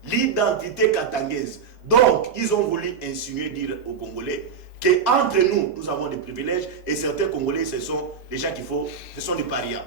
L'identité katangaise. Donc, ils ont voulu insinuer, dire aux Congolais, qu'entre nous, nous avons des privilèges et certains Congolais, ce sont des gens qu'il faut, ce sont des parias.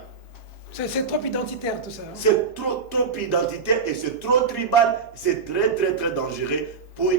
C'est trop identitaire tout ça. Hein? C'est trop identitaire et c'est trop tribal. C'est très dangereux pour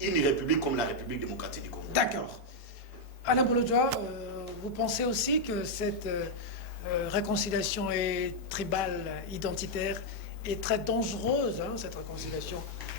une république comme la République démocratique du Congo. D'accord. Alain Bolodjoa, vous pensez aussi que cette réconciliation est tribale, identitaire, est très dangereuse, hein, cette réconciliation,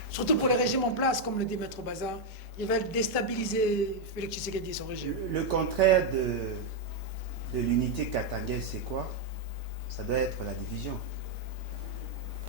surtout pour les régimes en place, comme le dit Maître Bazin, ils veulent déstabiliser Félix Tshisekedi et son régime. Le contraire de l'unité katangaise, c'est quoi? Ça doit être la division.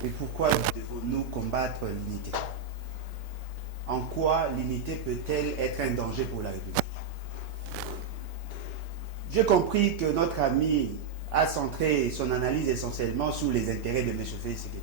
Et pourquoi devons-nous combattre l'unité? En quoi l'unité peut-elle être un danger pour la République? J'ai compris que notre ami a centré son analyse essentiellement sur les intérêts de M. Félix Tshisekedi.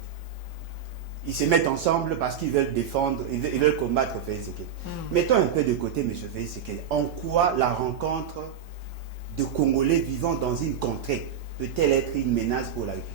Ils se mettent ensemble parce qu'ils veulent défendre, ils veulent combattre Félix Tshisekedi. Mettons un peu de côté M. Félix Tshisekedi. En quoi la rencontre de Congolais vivant dans une contrée peut-elle être une menace pour la République?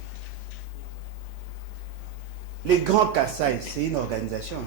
Les Grands Kasaï, c'est une organisation.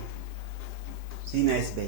C'est une ASBL.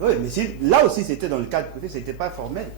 Oui, mais là aussi c'était dans le cadre privé, ce n'était pas formel.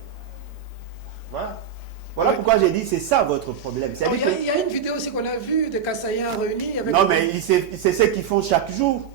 Voilà pourquoi j'ai dit c'est ça votre problème. Il y a une vidéo aussi qu'on a vue de Kassaïens réunis avec... Non, mais c'est ce qu'ils font chaque jour.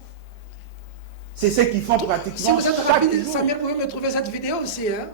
C'est ce qu'ils font pratiquement si vous êtes chaque rapide, jour. Samir, vous pouvez me trouver cette vidéo aussi. Hein?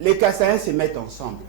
Les Kassaïens se mettent ensemble.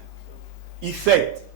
Ils fêtent.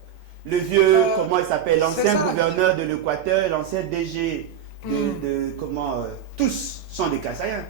Le vieux, comment il s'appelle, l'ancien gouverneur de l'Équateur, l'ancien DG tous sont des Kassaïens.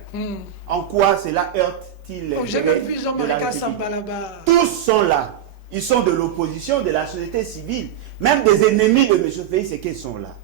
En quoi cela heurte-t-il j'ai même vu Jean-Marie Samba là-bas. Tous sont là. Ils sont de l'opposition, de la société civile. Même des ennemis de M. Félix Tshisekedi sont là.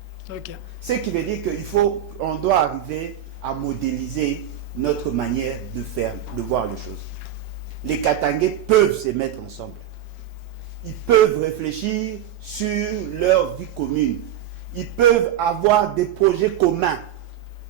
Ce qui veut dire qu'on doit arriver à modéliser notre manière de voir les choses. Les Katangais peuvent se mettre ensemble. Ils peuvent réfléchir sur leur vie commune. Ils peuvent avoir des projets communs.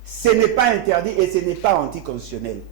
Ce n'est pas interdit et ce n'est pas anticonstitutionnel.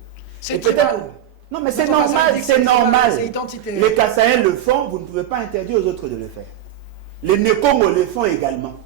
C'est peut-être... Non, mais c'est normal, c'est normal. Identitaire. Les Kassaïens le font, vous ne pouvez pas interdire aux autres de le faire. Les Nekongo le font également.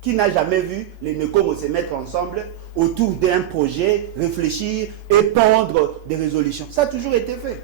Qui n'a jamais vu les Nekongo se mettre ensemble autour d'un projet, réfléchir et pondre des résolutions. Ça a toujours été fait.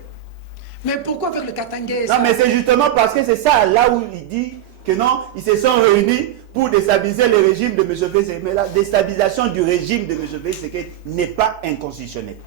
Mais pourquoi avec le Katanga? Non, mais c'est justement parce que c'est ça, là où il dit que non, ils se sont réunis pour déstabiliser le régime de M. Félix. Mais la déstabilisation du régime de M. Félix n'est pas inconstitutionnelle.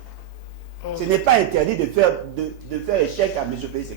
Ce n'est pas interdit de faire échec à M. Félix.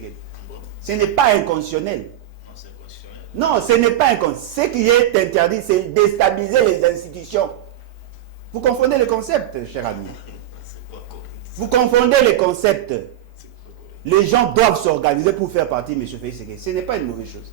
Ce n'est pas inconstitutionnel. Non, ce n'est pas inconstitutionnel. Ce qui est interdit, c'est déstabiliser les institutions. Vous confondez les concepts, cher ami. Vous confondez les concepts. Les gens doivent s'organiser pour faire partie de M. Félix. Ce n'est pas une mauvaise chose.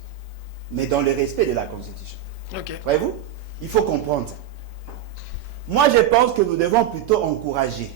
Mais dans le respect de la Constitution. Okay. Voyez-vous? Il faut comprendre ça. Moi, je pense que nous devons plutôt encourager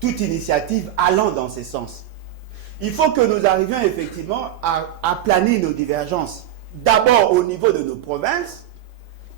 toute initiative allant dans ce sens. Il faut que nous arrivions effectivement à planir nos divergences. D'abord au niveau de nos provinces,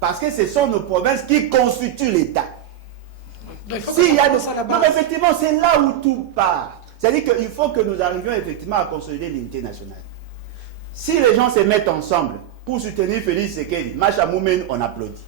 parce que ce sont nos provinces qui constituent l'État. S'il y a non, effectivement, c'est là où tout part. C'est-à-dire qu'il faut que nous arrivions effectivement à consolider l'unité nationale. Si les gens se mettent ensemble pour soutenir Félix Tshisekedi, Macha Moumen, on applaudit.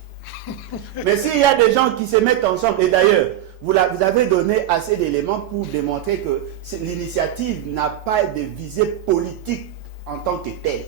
Mais s'il y a des gens qui se mettent ensemble, et d'ailleurs, vous avez donné assez d'éléments pour démontrer que l'initiative n'a pas de visée politique en tant que telle.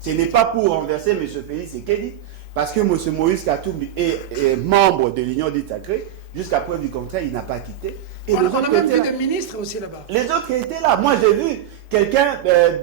Ce n'est pas pour renverser M. Félix Tshisekedi, parce que M. Moïse Katumbi est membre de l'Union dite sacrée. Jusqu'à preuve du contraire, il n'a pas quitté. Et on a même vu des ministres aussi là-bas. Les autres étaient là. Moi, j'ai vu quelqu'un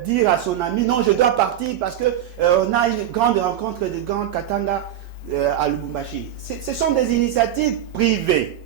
dire à son ami, non, je dois partir parce que on a une grande rencontre de Grand Katanga à Lubumbashi. Ce sont des initiatives privées.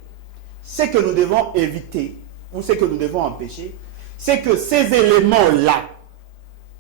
Ce que nous devons éviter, ou ce que nous devons empêcher, c'est que ces éléments-là,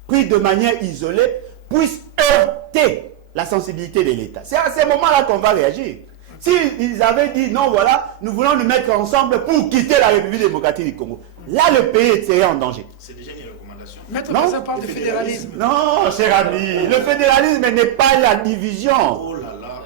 pris de manière isolée, puissent heurter la sensibilité de l'État. C'est à ce moment-là qu'on va réagir. S'ils avaient dit non, voilà, nous voulons nous mettre ensemble pour quitter la République démocratique du Congo, là le pays serait en danger. C'est déjà une recommandation. Maître, ça parle de fédéralisme. Non, cher ami, le fédéralisme n'est pas la division. Oh là là.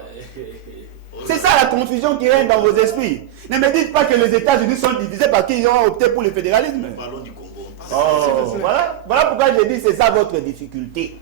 C'est ça la confusion qui règne dans vos esprits. Ne me dites pas que les États-Unis sont divisés parce qu'ils ont opté pour le fédéralisme. Nous parlons du Congo. Oh, voilà pourquoi j'ai dit c'est ça votre difficulté.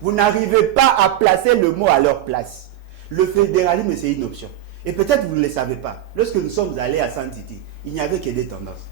Vous n'arrivez pas à placer le mot à leur place. Le fédéralisme, c'est une option. Et peut-être vous ne le savez pas. Lorsque nous sommes allés à Saint-Titi, il n'y avait que deux tendances.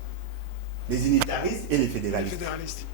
Les unitaristes et les fédéralistes.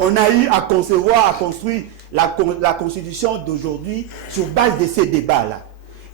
On a eu à concevoir, à construire la constitution d'aujourd'hui sur base de ces débats-là.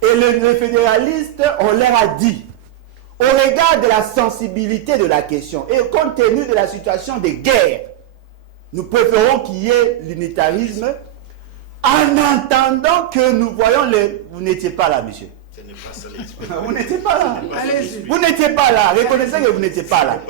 Et les fédéralistes, on leur a dit, au regard de la sensibilité de la question et compte tenu de la situation de guerre, nous préférons qu'il y ait l'unitarisme en attendant que nous voyons les... Vous n'étiez pas là, monsieur. Ce n'est pas ça l'esprit. Vous n'étiez pas là. Allez-y. Vous n'étiez pas là. Reconnaissez que vous n'étiez pas là.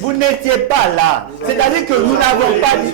Vous n'étiez pas là. C'est-à-dire que nous n'avons pas dit...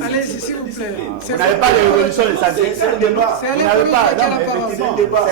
Allez-y, s'il vous plaît. Vous n'avez pas de résolution de santé. C'est un débat. C'est un débat.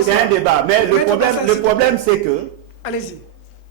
C'est un débat. Mais le problème, c'est que... Allez-y.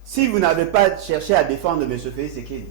Si vous n'avez pas cherché à défendre M. Félix Tshisekedi,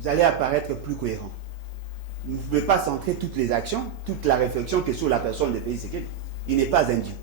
vous allez apparaître plus cohérent. Vous ne pouvez pas centrer toutes les actions, toute la réflexion que sur la personne de Félix Tshisekedi. Il n'est pas un Dieu.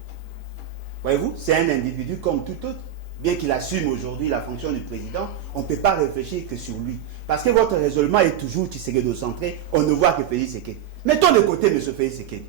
Voyez-vous, c'est un individu comme tout autre. Bien qu'il assume aujourd'hui la fonction du président, on ne peut pas réfléchir que sur lui. Parce que votre raisonnement est toujours Tshisekedi-centré, on ne voit que Félix Tshisekedi. Mettons de côté M. Félix Tshisekedi.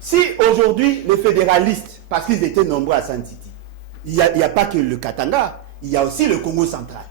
Si aujourd'hui les fédéralistes, parce qu'ils étaient nombreux à Saint-Titi, il n'y a pas que le Katanga, il y a aussi le Congo central,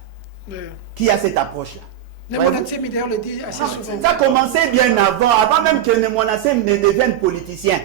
qui a cette approche-là. Nemonatsem d'ailleurs le dit assez souvent. Ça a commencé bien avant même que Nemonatsem ne devienne politicien.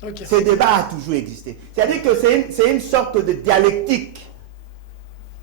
Okay. Ce débat a toujours existé. C'est-à-dire que c'est une sorte de dialectique,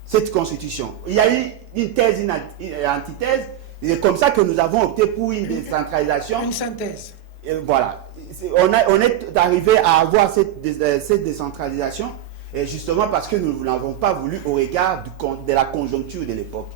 cette constitution. Il y a eu une thèse, une antithèse. C'est comme ça que nous avons opté pour une décentralisation. Une synthèse. Et voilà. On est arrivé à avoir cette décentralisation, justement parce que nous n'avons pas voulu au regard de la conjoncture de l'époque.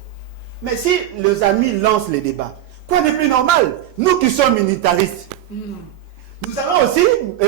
Mais si les amis lancent les débats, quoi de plus normal? Nous qui sommes unitaristes, nous allons aussi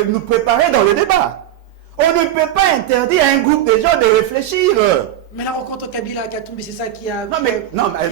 nous préparer dans le débat. On ne peut pas interdire à un groupe de gens de réfléchir. Mais la rencontre Kabila à Katumbi, c'est ça qui a... Non, mais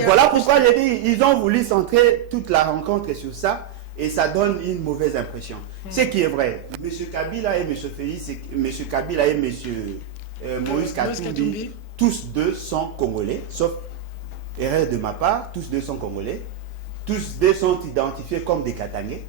voilà pourquoi j'ai dit, ils ont voulu centrer toute la rencontre sur ça, et ça donne une mauvaise impression. Ce qui est vrai, M. Kabila et M. Félix, M. Kabila et M. Moïse Katumbi, tous deux sont congolais, sauf erreur de ma part, tous deux sont congolais, tous deux sont identifiés comme des Katangais,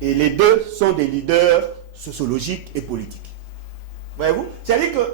et les deux sont des leaders sociologiques et politiques. Voyez-vous? C'est-à-dire que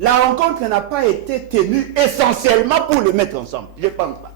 la rencontre n'a pas été tenue essentiellement pour le mettre ensemble. Je ne pense pas.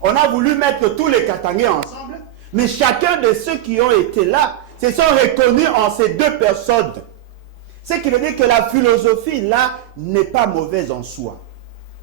On a voulu mettre tous les Katangais ensemble, mais chacun de ceux qui ont été là se sont reconnus en ces deux personnes. Ce qui veut dire que la philosophie là n'est pas mauvaise en soi.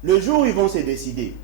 Le jour où ils vont se décider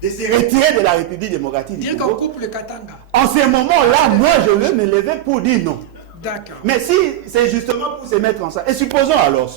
de se retirer de la République démocratique du Dire qu'on Congo, coupe le Katanga. en ce moment-là, moi je vais me lever pour dire non. D'accord. Mais si c'est justement pour se mettre ensemble, et supposons alors,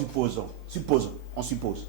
on suppose,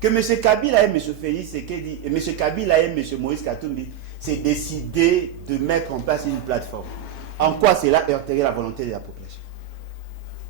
que M. Kabila et M. Félix Sekedi, et M. Kabila et M. Moïse Katumbi s'est décidé de mettre en place une plateforme. En quoi cela heurterait la volonté de la population?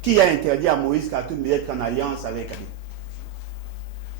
Qui a interdit à Moïse Katumbi d'être en alliance avec Kabila?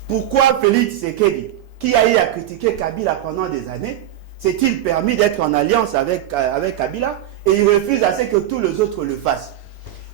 Pourquoi Félix Sekedi, qui a eu à critiquer Kabila pendant des années, s'est-il permis d'être en alliance avec Kabila et il refuse à ce que tous les autres le fassent?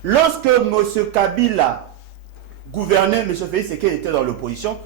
Lorsque M. Kabila gouvernait, M. Félix Sekedi était dans l'opposition,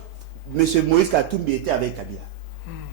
M. Moïse Katumbi était avec Kabila.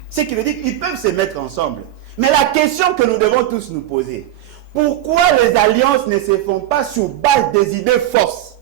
Ce qui veut dire qu'ils peuvent se mettre ensemble. Mais la question que nous devons tous nous poser, pourquoi les alliances ne se font pas sur base des idées fausses?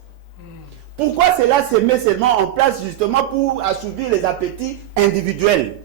Pourquoi cela se met seulement en place justement pour assouvir les appétits individuels?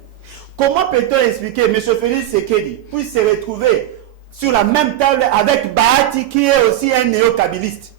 Comment peut-on expliquer M. Félix Sekedi puisse se retrouver sur la même table avec Bahati qui est aussi un néo-kabiliste?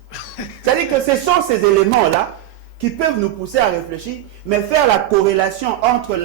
C'est-à-dire que ce sont ces éléments-là qui peuvent nous pousser à réfléchir, mais faire la corrélation entre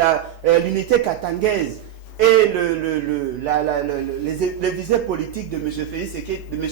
l'unité katangaise et les visées politiques de M. Félix Sekedi, de M.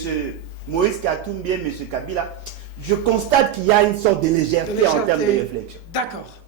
Moïse Katumbi et M. Kabila, je constate qu'il y a une sorte de légèreté en termes de réflexion. D'accord.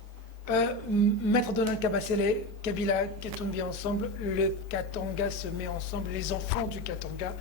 Maître Donald Kabasele, Kabila, Katumbi ensemble, le Katanga se met ensemble, les enfants du Katanga,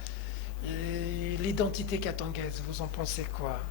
l'identité katangaise, vous en pensez quoi?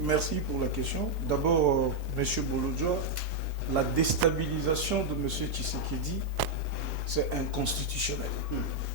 Merci pour la question. D'abord, M. Bolodjoa, la déstabilisation de M. Tshisekedi, c'est inconstitutionnel.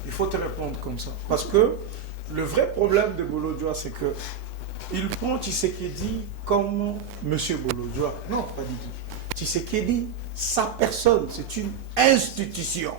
Il faut te répondre comme ça. Parce que le vrai problème de Bolodjoa, c'est que il prend Tshisekedi comme M. Bolodjoa. Non, pas du tout. Tshisekedi, sa personne, c'est une institution.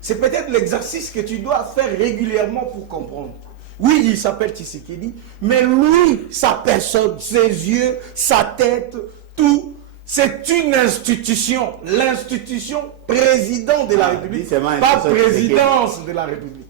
C'est peut-être l'exercice que tu dois faire régulièrement pour comprendre. Oui, il s'appelle Tshisekedi, mais lui, sa personne, ses yeux, sa tête, tout, c'est une institution. L'institution président de la République, pas présidence de la République.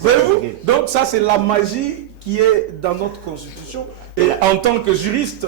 Voyez-vous? Donc ça, c'est la magie qui est dans notre constitution. Et en tant que juriste,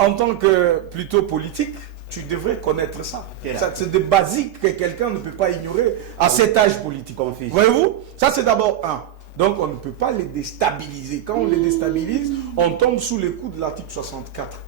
en tant que plutôt politique, tu devrais connaître ça. C'est des basiques que quelqu'un ne peut pas ignorer à cet âge politique. Voyez-vous? Ça, c'est d'abord un. Donc, on ne peut pas les déstabiliser. Quand on les déstabilise, on tombe sous les coups de l'article 64.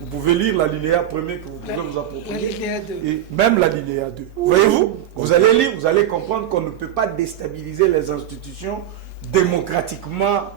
Vous pouvez lire l'alinéa premier que vous pouvez vous approprier. Et même l'alinéa 2. Voyez-vous? Vous allez lire, vous allez comprendre qu'on ne peut pas déstabiliser les institutions démocratiquement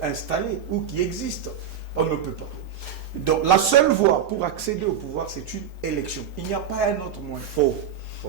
installées ou qui existent. On ne peut pas. Donc, la seule voie pour accéder au pouvoir, c'est une élection. Il n'y a pas un autre moyen. Faux.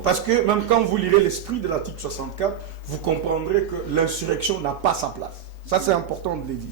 Parce que même quand vous lirez l'esprit de l'article 64, vous comprendrez que l'insurrection n'a pas sa place. Ça, c'est important de le dire.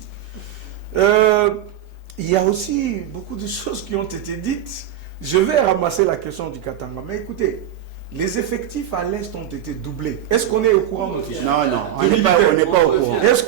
Il y a aussi beaucoup de choses qui ont été dites. Je vais ramasser la question du Katanga. Mais écoutez, les effectifs à l'Est ont été doublés. Est-ce qu'on est au courant de tout ça? Non, on n'est pas au courant. Est-ce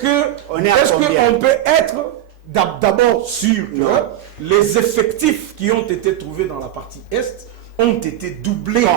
qu'on peut être d'abord sûr que les effectifs qui ont été trouvés dans la partie Est ont été doublés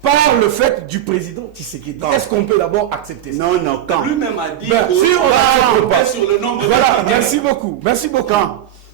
par le fait du président Tshisekedi? Est-ce qu'on peut d'abord accepter ça? Non, quand Lui-même a dit sur le nombre de... Voilà, merci beaucoup. Merci beaucoup.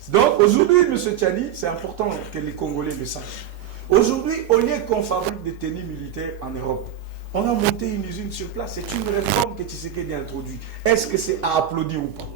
Donc aujourd'hui, M. Tchani, c'est important que les Congolais le sachent. Aujourd'hui, au lieu qu'on fabrique des tenues militaires en Europe, on a monté une usine sur place. C'est une réforme que Tshisekedi a introduite. Est-ce que c'est à applaudir ou pas?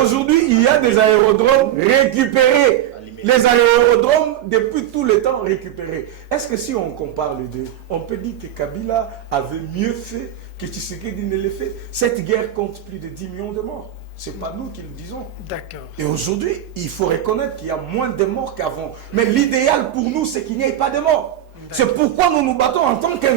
Aujourd'hui, il y a des aérodromes récupérés. Les aérodromes, depuis tout le temps, récupérés. Est-ce que si on compare les deux, on peut dire que Kabila avait mieux fait que Tshisekedi ne l'ait fait? Cette guerre compte plus de 10 millions de morts. Ce n'est pas nous qui le disons. D'accord. Et aujourd'hui, il faut reconnaître qu'il y a moins de morts qu'avant. Mais l'idéal pour nous, c'est qu'il n'y ait pas de morts. C'est pourquoi nous nous battons en tant qu'un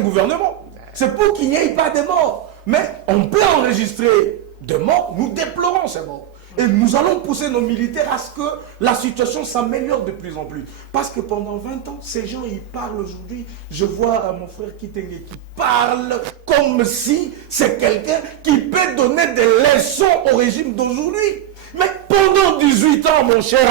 gouvernement. C'est pour qu'il n'y ait pas de morts. Mais on peut enregistrer des morts, nous déplorons ces morts. Et nous allons pousser nos militaires à ce que la situation s'améliore de plus en plus. Parce que pendant 20 ans, ces gens, ils parlent aujourd'hui. Je vois mon frère Kitenge qui parle comme si c'est quelqu'un qui peut donner des leçons au régime d'aujourd'hui. Mais pendant 18 ans, mon cher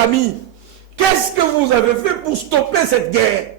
ami, Qu'est-ce que vous avez fait pour stopper cette guerre?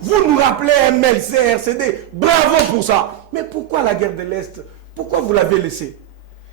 Vous nous rappelez MLC, RCD, bravo pour ça. Mais pourquoi la guerre de l'Est? Pourquoi vous l'avez laissée?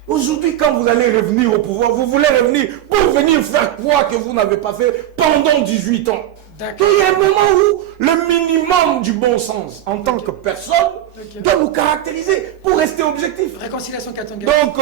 Aujourd'hui, quand vous allez revenir au pouvoir, vous voulez revenir pour venir faire quoi que vous n'avez pas fait pendant 18 ans. Il y a un moment où le minimum du bon sens, en tant que personne, doit nous caractériser pour rester objectif. Réconciliation Katanga. Donc,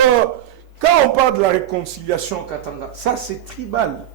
quand on parle de la réconciliation Katanga, ça c'est tribal.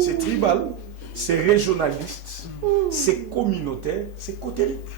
C'est tribal, c'est régionaliste, c'est communautaire, c'est cotérique.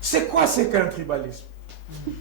C'est quoi c'est qu'un tribalisme?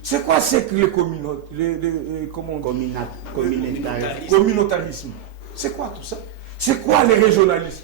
C'est quoi c'est que le communautarisme? C'est quoi tout ça? C'est quoi les régionalismes?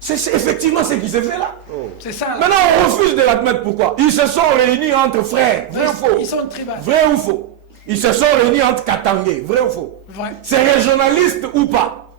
C'est effectivement ce qui s'est fait là. C'est ça. Maintenant on refuse de l'admettre. Pourquoi? Ils se sont réunis entre frères. Vrai ou faux? Ils sont tribales. Vrai ou faux? Ils se sont réunis entre Katangais. Vrai ou faux? Vrai. C'est régionaliste ou pas?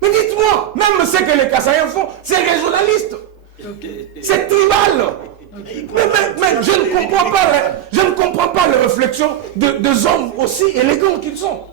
Mais dites-moi, même ce que les Kassaïens font, c'est régionaliste. C'est tribal. Mais je ne comprends pas les réflexions de hommes aussi élégants qu'ils sont.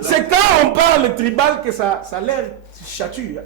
C'est quand on parle tribal que ça a l'air chatue.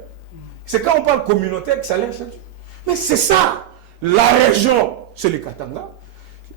C'est quand on parle communautaire que ça a l'air chatue. Mais c'est ça. La région, c'est les Katanga.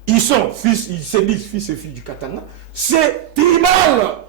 Ils se disent fils et filles du Katanga. C'est tribal.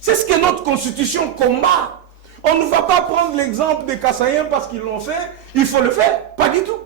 C'est ce que notre constitution combat. On ne va pas prendre l'exemple des Kassaïens parce qu'ils l'ont fait, il faut le faire. Pas du tout.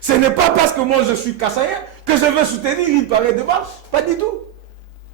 Ce n'est pas parce que moi je suis Kassaïen que je vais soutenir une pareille démarche. Pas du tout.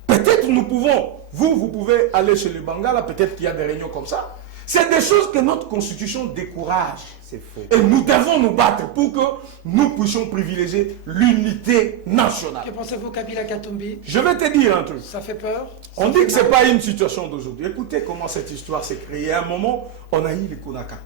Peut-être nous pouvons, vous pouvez aller chez les Bangala, peut-être qu'il y a des réunions comme ça. C'est des choses que notre constitution décourage. C'est faux. Et nous devons nous battre pour que nous puissions privilégier l'unité nationale. Que pensez-vous Kabila Katumbi? Je vais te dire un truc. Ça fait peur? On dit que ce n'est pas une situation d'aujourd'hui. Écoutez comment cette histoire s'est créée. À un moment, on a eu les Konakat.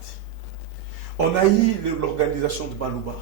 On a eu l'organisation de Balouba.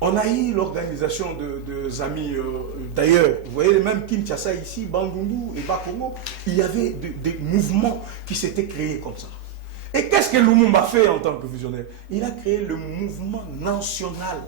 On a eu l'organisation de Zami. D'ailleurs, vous voyez, même Kinshasa ici, Bandundu et Bakongo, il y avait des mouvements qui s'étaient créés comme ça. Et qu'est-ce que Lumumba fait en tant que visionnaire? Il a créé le mouvement national.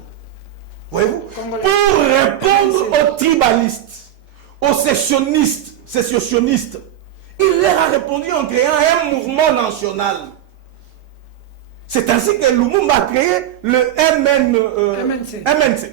Voyez-vous? Pour répondre aux tribalistes, aux sécessionnistes. Il leur a répondu en créant un mouvement national. C'est ainsi que Lumumba a créé le MNC.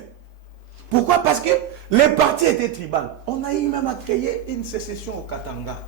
Pourquoi? Parce que les partis étaient tribales. On a eu même à créer une sécession au Katanga.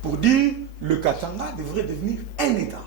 Pour dire que le Katanga devrait devenir un État.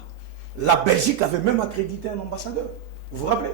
La Belgique avait même accrédité un ambassadeur. Vous vous rappelez?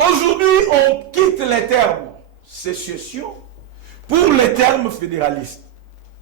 Aujourd'hui, on quitte les termes sécession pour les termes fédéralistes.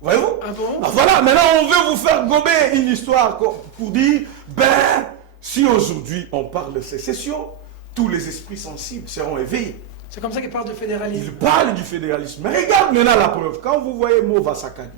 Voyez-vous? Ah bon? Ah, voilà, maintenant on veut vous faire gober une histoire pour dire, ben, si aujourd'hui on parle de sécession, tous les esprits sensibles seront éveillés. C'est comme ça qu'il parle de fédéralisme. Il parle du fédéralisme. Mais regarde maintenant la preuve. Quand vous voyez Mova Sakani,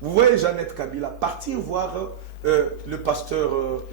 vous voyez Jeannette Kabila partir voir le pasteur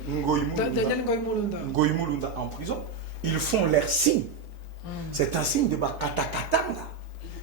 Daniel Ngoï Mulunda en prison, ils font leur signe. C'est un signe de Bakatakatanga,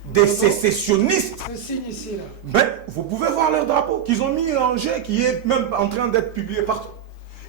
des sécessionnistes. Un signe ici, là. Mais vous pouvez voir leur drapeau qu'ils ont mis en jeu, qui est même en train d'être publié partout.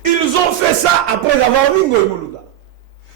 Ils ont fait ça après avoir vu Ngoï Mulunda.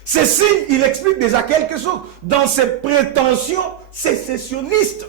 Ces signes, il explique déjà quelque chose dans ses prétentions sécessionnistes.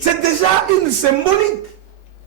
C'est déjà une symbolique.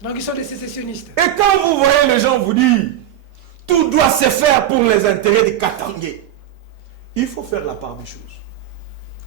Donc ils sont des sécessionnistes. Et quand vous voyez les gens vous dire tout doit se faire pour les intérêts des Katangais, il faut faire la part des choses.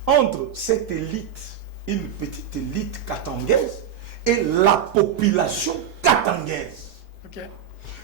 Entre cette élite, une petite élite katangaise, et la population katangaise. Okay.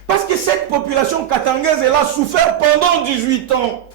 Parce que cette population katangaise, elle a souffert pendant 18 ans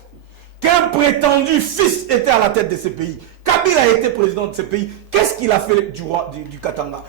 qu'un prétendu fils était à la tête de ce pays. Kabila a été président de ce pays. Qu'est-ce qu'il a fait du Katanga?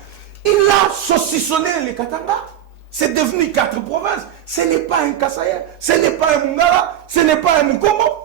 Il a saucissonné les Katanga. C'est devenu 4 provinces. Ce n'est pas un Kassaïen, ce n'est pas un Mungala, ce n'est pas un Mukongo.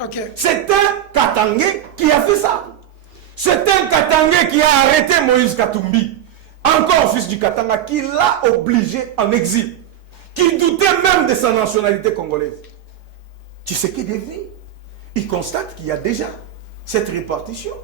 Okay. C'est un Katangais qui a fait ça. C'est un Katangais qui a arrêté Moïse Katumbi, encore fils du Katanga, qui l'a obligé en exil, qui doutait même de sa nationalité congolaise. Tu sais qu'il est devenu? Il constate qu'il y a déjà cette répartition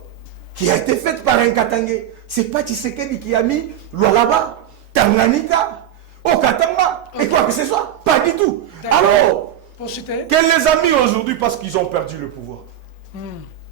qui a été faite par un Katangais. C'est pas Tshisekedi qui a mis Lualaba, Tanganyika, au Katanga, et quoi que ce soit. Pas du tout. Alors, que les amis aujourd'hui, parce qu'ils ont perdu le pouvoir,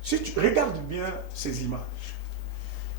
si tu regardes bien ces images,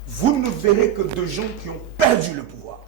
vous ne verrez que de gens qui ont perdu le pouvoir.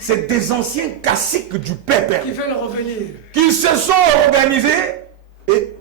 C'est des anciens caciques du pépère. Qui veulent revenir. Qui se sont organisés et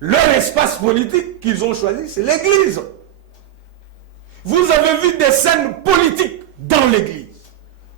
leur espace politique qu'ils ont choisi, c'est l'église. Vous avez vu des scènes politiques dans l'église.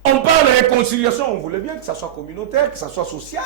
On parle de réconciliation, on voulait bien que ça soit communautaire, que ça soit social.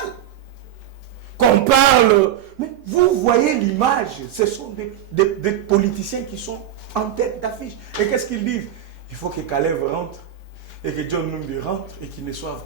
Qu'on parle... Mais vous voyez l'image, ce sont des politiciens qui sont en tête d'affiche. Et qu'est-ce qu'ils disent? Il faut que Kalev rentre et que John Numbi rentre et qu'ils ne soient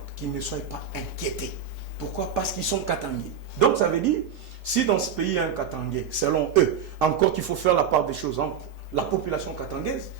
pas inquiétés. Pourquoi? Parce qu'ils sont katangais. Donc ça veut dire, si dans ce pays il y a un katangais, selon eux, encore qu'il faut faire la part des choses entre la population katangaise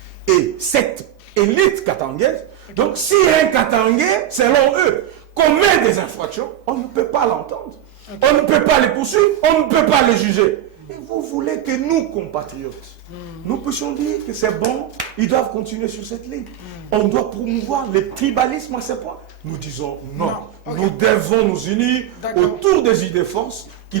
et cette élite katangaise, donc si un katangais, selon eux, commet des infractions, on ne peut pas l'entendre. On ne peut pas les poursuivre, on ne peut pas les juger. Et vous voulez que nous, compatriotes, nous puissions dire que c'est bon, ils doivent continuer sur cette ligne. On doit promouvoir le tribalisme à ce point. Nous disons non. Okay. Nous devons nous unir autour des idées forces qui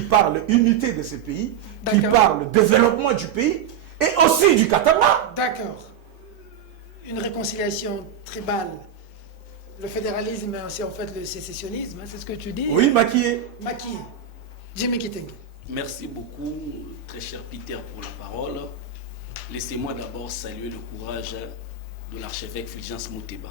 parlent unité de ces pays, qui parlent développement du pays et aussi du Katanga. D'accord. Une réconciliation tribale. Le fédéralisme, c'est en fait le sécessionnisme, hein, c'est ce que tu dis? Oui, maquillé. Maquillé. Jimmy Kiteng. Merci beaucoup, très cher Peter, pour la parole. Laissez-moi d'abord saluer le courage de l'archevêque Fulgence Mouteba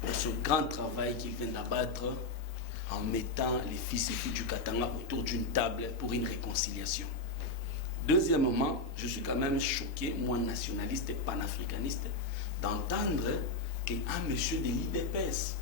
pour ce grand travail qu'il vient d'abattre en mettant les fils et filles du Katanga autour d'une table pour une réconciliation. Deuxièmement, je suis quand même choqué, moi nationaliste et panafricaniste, d'entendre qu'un monsieur de l'IDPS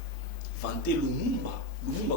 vantait Lumumba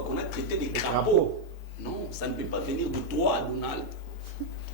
qu'on a traité de crapauds. Non, ça ne peut pas venir de toi, Donald.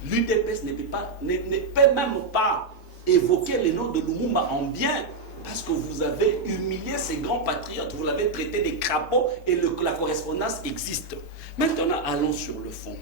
L'UDPS ne peut même pas évoquer le nom de Lumumba en bien, parce que vous avez humilié ces grands patriotes, vous l'avez traité de crapauds et la correspondance existe. Maintenant, allons sur le fond.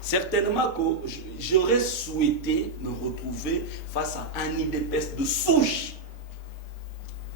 Certainement que j'aurais souhaité me retrouver face à un IDPS de souche.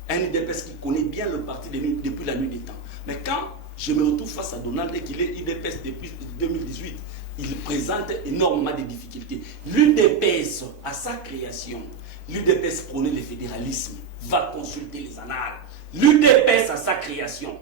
Un IDPS qui connaît bien le parti depuis la nuit des temps. Mais quand je me retrouve face à Donald et qu'il est IDPS depuis 2018, il présente énormément de difficultés. L'UDPS, à sa création, l'UDPS prônait le fédéralisme. Va consulter les annales. L'UDPS, à sa création,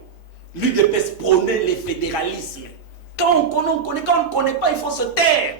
l'UDPS prônait le fédéralisme. Quand on connaît, on connaît. Quand on ne connaît pas, il faut se taire.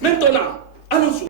Maintenant, allons sur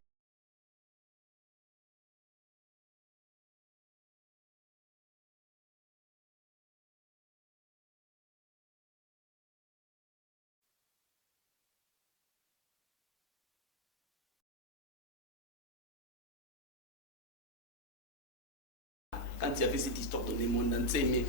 quand il y avait cette histoire de Némondanse, mais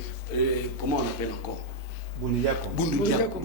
comment on appelle encore Bundudiako.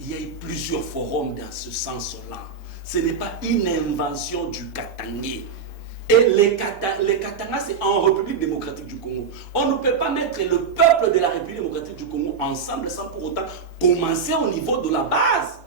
Il y a eu plusieurs forums dans ce sens-là. Ce n'est pas une invention du Katangais. Et les Katanga, c'est en République démocratique du Congo. On ne peut pas mettre le peuple de la République démocratique du Congo ensemble sans pour autant commencer au niveau de la base.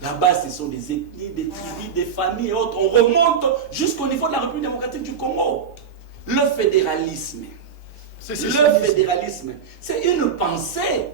La base, ce sont des ethnies, des tribus, des familles et autres. On remonte jusqu'au niveau de la République démocratique du Congo. Le fédéralisme, c'est une pensée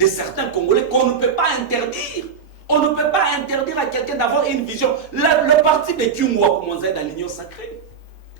de certains Congolais qu'on ne peut pas interdire. On ne peut pas interdire à quelqu'un d'avoir une vision. Le parti de Kyungwa, comme on dit dans l'Union sacrée,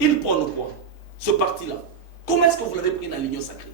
il prône quoi? Ce parti-là. Comment est-ce que vous l'avez pris dans l'Union sacrée?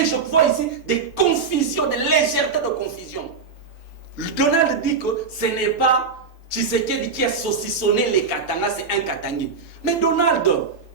Et je vois ici des confusions, des légèretés de confusion. Donald dit que ce n'est pas Tshisekedi qui a saucissonné les Katanga, c'est un Katangais. Mais Donald,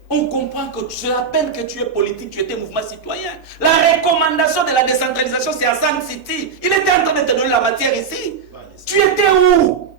on comprend que c'est à peine que tu es politique, tu étais mouvement citoyen. La recommandation de la décentralisation, c'est à San City. Il était en train de te donner la matière ici. Tu étais où?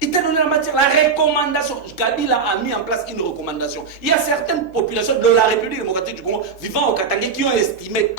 Il t'a donné la matière, la recommandation. Kabila a mis en place une recommandation. Il y a certaines populations de la République démocratique du Congo vivant au Katanga qui ont estimé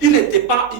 qu'il n'était pas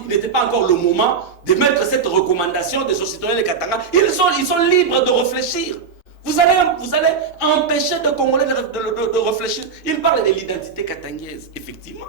encore le moment de mettre cette recommandation de citoyens de Katanga. Ils sont libres de réfléchir. Vous allez empêcher de Congolais de réfléchir. Il parle de l'identité katangaise. Effectivement,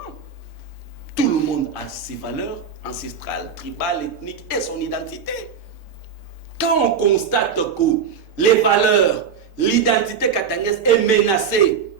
tout le monde a ses valeurs ancestrales, tribales, ethniques et son identité. Quand on constate que les valeurs, l'identité katangaise est menacée,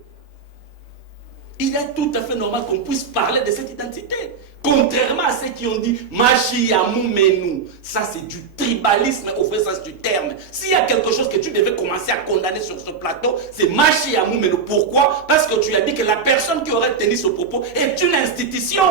il est tout à fait normal qu'on puisse parler de cette identité. Contrairement à ceux qui ont dit Machi Amoumenu, ça c'est du tribalisme au vrai sens du terme. S'il y a quelque chose que tu devais commencer à condamner sur ce plateau, c'est Machi Amoumenu. Pourquoi? Parce que tu as dit que la personne qui aurait tenu ce propos est une institution.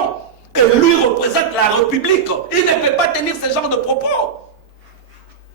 Et lui représente la République. Il ne peut pas tenir ce genre de propos.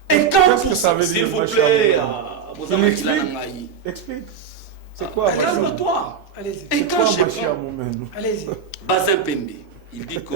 Et quand qu'est-ce que ça veut dire, s'il vous Machi plaît, Amoumenu? Explique. C'est quoi Machi Amoumenu? calme-toi. Allez-y. Et quand je Machi Amoumenu? Allez-y. Bazin Pembe, il dit que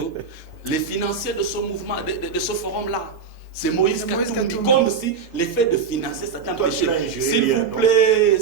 les financiers de ce mouvement, de ce forum-là, c'est Moïse Katumbi, comme si l'effet de financer ça t'empêchait. S'il vous plaît,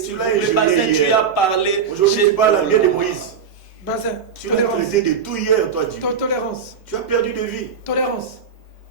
Bazin, tu as parlé. Aujourd'hui, tu parles bien de Moïse. Bazin, Tu l'as traité de tout hier, toi, Jimmy. Tolérance. Tu as perdu de vie. Tolérance.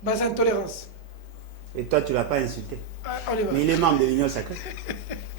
Bazin, tolérance. Et toi, tu ne l'as pas insulté. On y va. Mais il est membre de l'Union sacrée.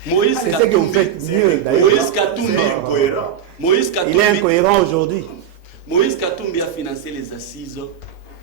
Moïse C'est ce que vous faites mieux d'ailleurs. Moïse Katumbi, Incohérent. Moïse Il est Katumbi, incohérent aujourd'hui. Moïse Katumbi a financé les assises.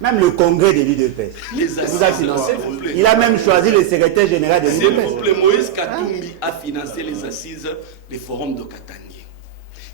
Même le congrès de l'UDPS. Les Vous assises, assistez. s'il vous plaît. Il a même choisi le secrétaire général de S'il vous l'UDPS. plaît, Moïse Katumbi a financé les assises des forums de Katangé.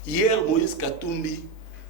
Hier, Moïse Katumbi,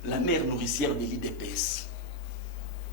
la mère nourricière de l'IDPS.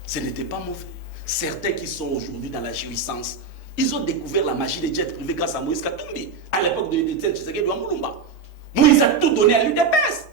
Ce n'était pas mauvais. Certains qui sont aujourd'hui dans la jouissance, ils ont découvert la magie des jets privés grâce à Moïse Katumbi. À l'époque de Etienne Tshisekedi de Wambulumba. Moïse a tout donné à l'UDPS.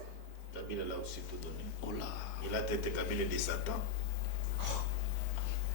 Kabila a aussi tout donné. Oh là. Il a traité Kabila de Satan.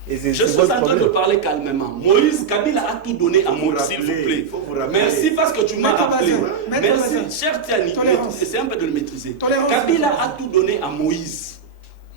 Et c'est Je suis en train de parler calmement. Moïse Kabila a tout donné à Moïse, s'il vous plaît. Faut vous rappeler. Merci parce que tu m'as Maître rappelé. Bazin, Maître Bazin. Merci, cher Tiani. Tolérance. Essaye un peu de le maîtriser. Tolérance. Kabila a tout donné à Moïse.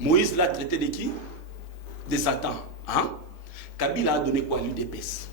Moïse l'a traité de qui? De Satan. Hein? Kabila a donné quoi à l'UDPS?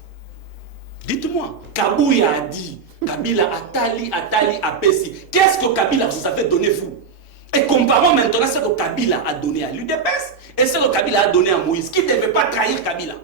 Dites-moi. Kabouya a dit, Kabila Atali, Apesi. Qu'est-ce que Kabila vous avez donné, vous? Et comparons maintenant ce que Kabila a donné à l'UDPS et ce que Kabila a donné à Moïse, qui ne devait pas trahir Kabila.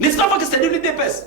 N'est-ce pas que c'est de l'UDPS?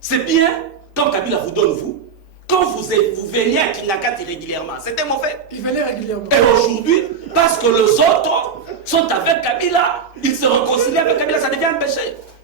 C'est bien quand Kabila vous donne, vous. Quand vous veniez à Kinakati régulièrement, c'était mauvais. Il venait régulièrement. Et aujourd'hui, parce que les autres sont avec Kabila, ils se réconcilient avec Kabila, ça devient un péché.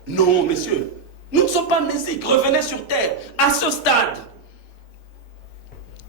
Non, messieurs, nous ne sommes pas amnésiques. Revenez sur terre. À ce stade,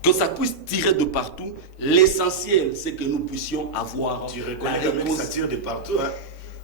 que ça puisse tirer de partout, l'essentiel, c'est que nous puissions avoir Tu la reconnais quand même que ça réponse. tire de partout. Hein.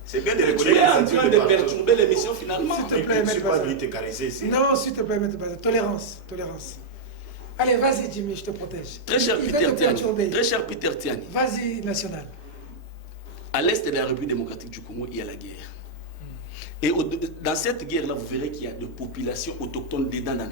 C'est bien de Tu reconnaître es que ça en tire train de de partout. perturber l'émission finalement. S'il te Et plaît, puis, je ne suis Maître pas Bazin. venu te caresser ici. Non, s'il te plaît, Maître Bazin. Tolérance. Tolérance. Allez, vas-y, Jimmy, je te protège. Très cher Il va Peter te Tiani. perturber. Très cher Peter Tiani. Vas-y, national. À l'est de la République démocratique du Congo, il y a la guerre. Et dans cette guerre-là, vous verrez qu'il y a des populations autochtones dedans dans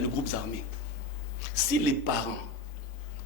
les groupes armés. Si les parents,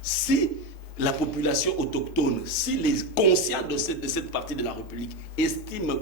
si la population autochtone, si les conscients de cette partie de la République estiment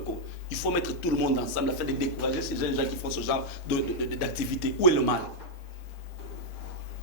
qu'il faut mettre tout le monde ensemble afin de décourager ces jeunes gens qui font ce genre d'activité, où est le mal?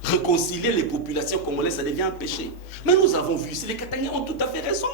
Réconcilier les populations congolaises, ça devient un péché. Mais nous avons vu ici, les Katangais ont tout à fait raison.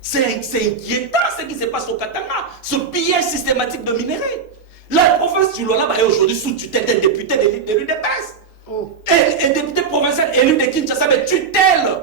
C'est inquiétant ce qui se passe au Katanga, ce pillage systématique de minerais. La province du Lualaba est aujourd'hui sous tutelle des députés de l'UDPS. Oh. Et député provincial élu de Kinshasa, mais tutelle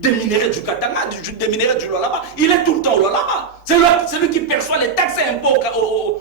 des minéraux du Katanga, des minéraux du Lualaba. Il est tout le temps au Lualaba. C'est lui qui perçoit les taxes et impôts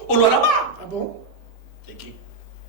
au Lualaba. Ah bon? C'est qui?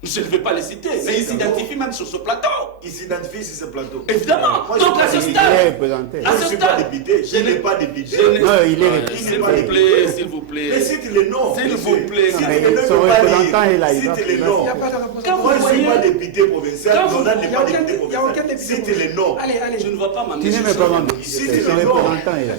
Je ne vais pas les citer, mais ils s'identifient même sur ce plateau. Il s'identifie sur ce plateau. Évidemment. Moi, Donc je à ce suis Il stade, est représenté. à Je ce ne suis pas stade, député. Je n'ai pas député. Non, il est S'il représenté. vous plaît, s'il vous plaît. Mais cite le nom. S'il vous plaît. Cite Mais le nom, son il ne peut pas représentant lire. est là, il va- Cite le il va- nom. Il n'y a pas de Quand représentant. vous Moi, je ne suis voyez- pas député provincial. Quand vous- Donald Il n'est n'y a pas aucun député il y a aucun provincial. député. Cite le nom. Allez, allez. Je ne vois pas Tu m'amener n'es sur même ce pas plan. membre. Si Son tu le nom. représentant est là.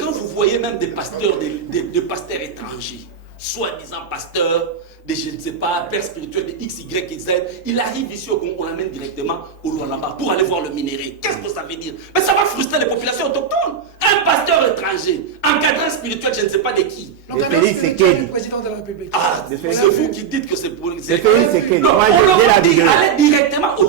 Quand vous voyez même des pasteurs, des pasteurs étrangers, soi-disant pasteurs, des je ne sais pas, pères spirituels de X, Y, Z, il arrive ici au Congo, on l'amène directement au Lualaba pour aller voir le minerai. Qu'est-ce que ça veut dire? Mais ça va frustrer les populations autochtones. Un pasteur étranger, un cadre spirituel, je ne sais pas de qui. Donc, Félix alors, c'est Tshisekedi. le président de la République. Ah, De c'est Félix. vous qui dites que c'est pour... C'est Félix Tshisekedi. Non, Moi, on j'ai leur la dit vidéo. aller directement au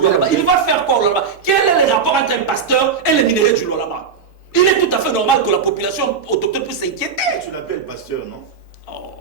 Lualaba. Il va faire quoi au Lualaba? Quel est le rapport entre un pasteur et les minéraux du Lualaba? Il est tout à fait normal que la population autochtone puisse s'inquiéter. Tu l'appelles pasteur, non? Oh,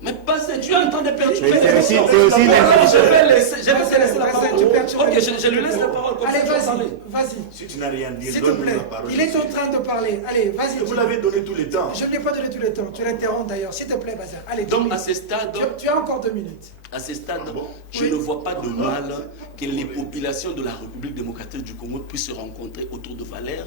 mais pas ça, tu es en train de perturber Mais c'est l'émission. aussi- c'est aussi une Alors, je institution. vais te laisser la Vas-y, parole. tu perturbes Ok, l'émission. je lui laisse la parole. comme Allez, ça, tu vas vas-y, parler. vas-y. Si tu n'as rien dit, S'il te donne-nous plaît. la parole. Il est en train de parler. Allez, vas-y. Et vous Jimmy. l'avez donné tout le temps. Je ne l'ai pas donné tout le temps. Tu l'interromps d'ailleurs. S'il te plaît, Bazin. Allez, Donc, Jimmy. à ce stade, Tu as encore 2 minutes. À ce stade, bon? je Oui. ne vois pas de mal que les populations de la République démocratique du Congo puissent se rencontrer autour de valeurs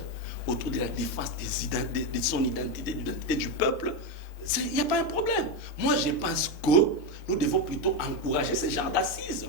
autour de la défense de son identité, de l'identité du peuple, il n'y a pas un problème. Moi, je pense que nous devons plutôt encourager ce genre d'assises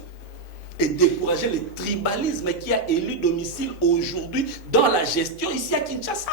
et décourager le tribalisme qui a élu domicile aujourd'hui dans la gestion ici à Kinshasa.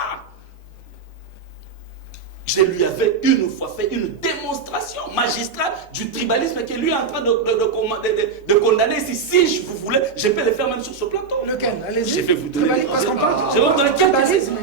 Je lui avais une fois fait une démonstration magistrale du tribalisme que lui est en train de condamner ici. Si vous voulez, je peux le faire même sur ce plateau. Lequel? Allez-y. Je vais vous donner. Parce qu'on parle Je vais vous donner tribalisme.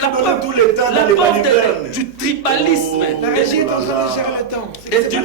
La preuve du tribalisme. La régie est en train de gérer le temps. Et du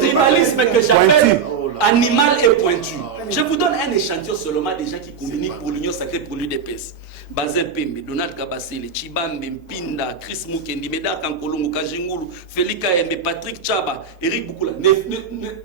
tribalisme que j'appelle animal et pointu. Je vous donne un échantillon seulement des gens qui communiquent pour l'Union sacrée pour l'UDPS. Bazel Pembe, Donald Kabasele, Chibambe, Mpinda, Chris Mukendi, Medar Kankolongo, Kajingulu, Félix Kaembe, Patrick Chaba, Eric Boukoula.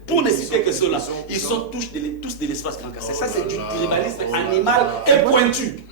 Pour ne citer que ceux-là, ils sont tous de l'espace Grand Kassai. Ça, c'est du tribalisme animal et pointu.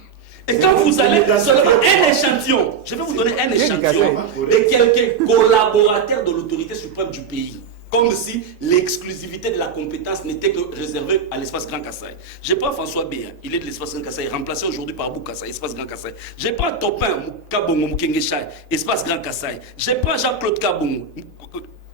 Et quand vous allez seulement un échantillon, je vais vous donner un échantillon de quelques collaborateurs de l'autorité suprême du pays. Comme si l'exclusivité de la compétence n'était que réservée à l'espace Grand Kassai. Je prends François Béa, il est de l'espace Grand Kassai, remplacé aujourd'hui par Boukassa, espace Grand Kassai. Je prends Topin Kabongo Mukengeshai, espace Grand Kassai. Je prends Jean-Claude Kabongo,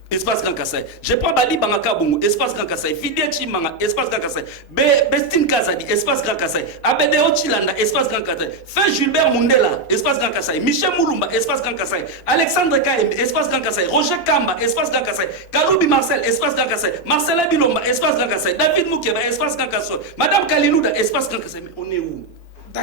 espace Grand Kassai. Je prends Bali Banga Kabongo, espace Grand Kassai. Fidel Chimanga, espace Grand Kassai. Bestin Kazadi, espace Grand Kassai. Abedeo Chilanda, espace Grand Kassai. Fin Gilbert Mundela, espace Grand Kassai. Michel Moulumba, espace Grand Kassai. Alexandre Kaim, espace Grand Kassai. Roger Kamba, espace Grand Kassai. Kaloubi Marcel, espace Grand Kassai. Marcela Bilomba, espace Grand Kassai. David Moukeba, espace Grand Kassai. Madame Kalilouda, espace Grand Kassai. Mais on est où?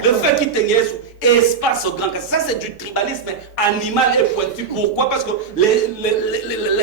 Le fait qu'il tenait espace au Grand Kassai, ça c'est du tribalisme animal et pointu. Pourquoi? Parce que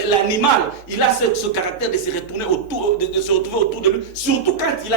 l'animal, il a ce caractère de se retourner autour, de se retrouver autour de lui, surtout quand il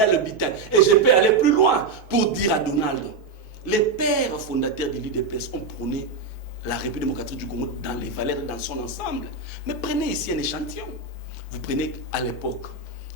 a le butin. Et je peux aller plus loin pour dire à Donald, les pères fondateurs de l'UDPS ont prôné la République démocratique du Congo dans les valeurs dans son ensemble. Mais prenez ici un échantillon. Vous prenez à l'époque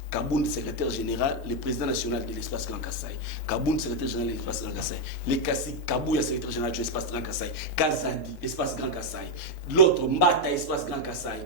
Kaboun, secrétaire général, le président national de l'espace Grand Kassai. Kaboun, secrétaire général de l'espace Grand Kassai. Les Kassi, Kabouya, secrétaire général de l'espace Grand Kassai. Kazadi, espace Grand Kassai. L'autre, Mbata, espace Grand Kassai.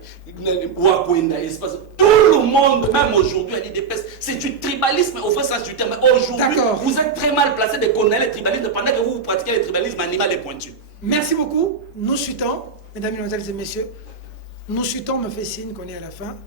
Wakwenda, espace. Tout le monde, même aujourd'hui, à l'IDPS, c'est du tribalisme au vrai sens du terme. Aujourd'hui, vous êtes très mal placé de connaître le tribalisme pendant que vous pratiquez le tribalisme animal et pointu. Merci beaucoup. Nous chutons, mesdames, mesdemoiselles et messieurs. Nous chutons, me fait signe qu'on est à la fin.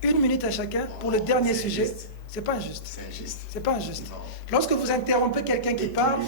1 minute à chacun pour le dernier sujet. C'est pas injuste. C'est injuste. C'est pas injuste. Lorsque vous interrompez quelqu'un qui parle,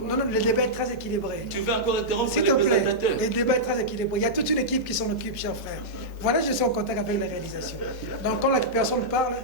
non, le débat est très équilibré. Tu veux encore interrompre le présentateur? Le débat est très équilibré. Il y a toute une équipe qui s'en occupe, chers frères. Voilà, je suis en contact avec la réalisation. Donc quand la personne parle,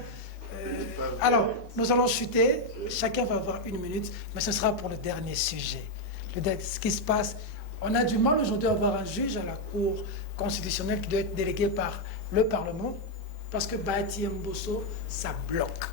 alors nous allons chuter. Chacun va avoir 1 minute, mais ce sera pour le dernier sujet. Ce qui se passe. On a du mal aujourd'hui à avoir un juge à la Cour constitutionnelle qui doit être délégué par le Parlement. Parce que Bahati Mbosso, ça bloque.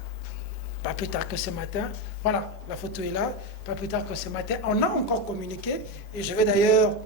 Pas plus tard que ce matin, voilà, la photo est là, pas plus tard que ce matin, on a encore communiqué, et je vais d'ailleurs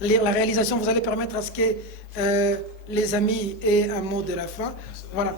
lire la réalisation, vous allez permettre à ce que les amis aient un mot de la fin. Voilà,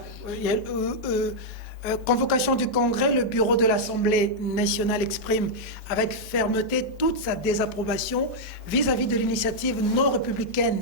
convocation du Congrès, le bureau de l'Assemblée nationale exprime avec fermeté toute sa désapprobation vis-à-vis de l'initiative non républicaine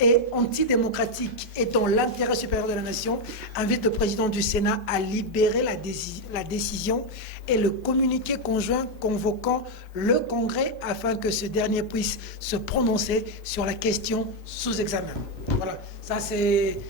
et antidémocratique et dans l'intérêt supérieur de la nation, invite le président du Sénat à libérer la décision et le communiqué conjoint convoquant le Congrès afin que ce dernier puisse se prononcer sur la question sous examen. Voilà, ça c'est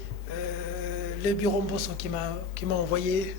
le bureau Mbosso qui m'a envoyé,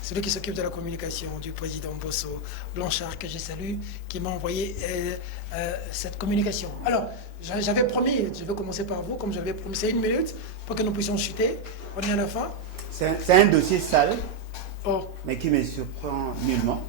celui qui s'occupe de la communication du président Mbosso, Blanchard, que je salue, qui m'a envoyé cette communication. Alors, j'avais promis, je vais commencer par vous, comme j'avais promis, c'est 1 minute pour que nous puissions chuter. On est à la fin. C'est un dossier sale, mais qui me surprend nullement.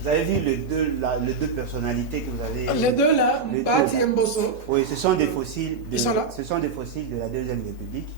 Vous avez vu les deux personnalités que vous avez... Les deux là, Bahati et Mbosso. Oui, ce sont des fossiles. Ils sont là. Ce sont des fossiles de la Deuxième République.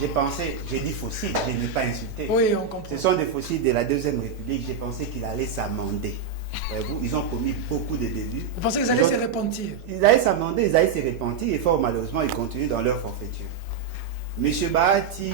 J'ai dit fossiles, je n'ai pas insulté. Oui, on comprend. Ce sont des fossiles de la Deuxième République. J'ai pensé qu'il allait s'amender. Ils ont commis beaucoup de débats. Vous pensez qu'ils allaient se repentir? Ils allaient s'amender, ils allaient se repentir et fort malheureusement, ils continuent dans leur forfaiture. Monsieur Bahati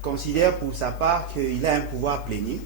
considère pour sa part qu'il a un pouvoir plénier.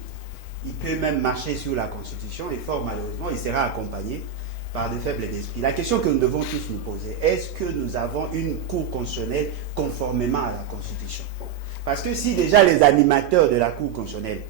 Il peut même marcher sur la Constitution et fort malheureusement, il sera accompagné par de faibles d'esprit. La question que nous devons tous nous poser, est-ce que nous avons une Cour constitutionnelle conformément à la Constitution? Parce que si déjà les animateurs de la Cour constitutionnelle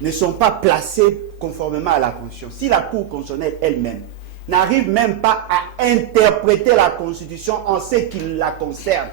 ne sont pas placés conformément à la Constitution, si la Cour constitutionnelle elle-même n'arrive même pas à interpréter la Constitution en ce qui la concerne,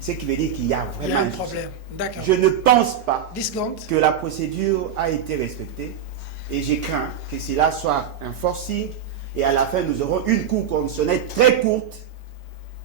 ce qui veut dire qu'il y a Il y vraiment a un problème. D'accord. Je ne pense pas 10 secondes. que la procédure a été respectée et j'ai craint que cela soit un forcing et à la fin nous aurons une Cour constitutionnelle très courte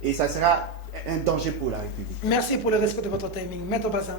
et ça sera un danger pour la République. Merci pour le respect de votre timing. Maître Bassin.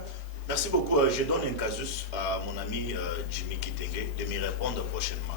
Merci beaucoup. Je donne un casus à mon ami Jimmy Kitenge de me répondre prochainement.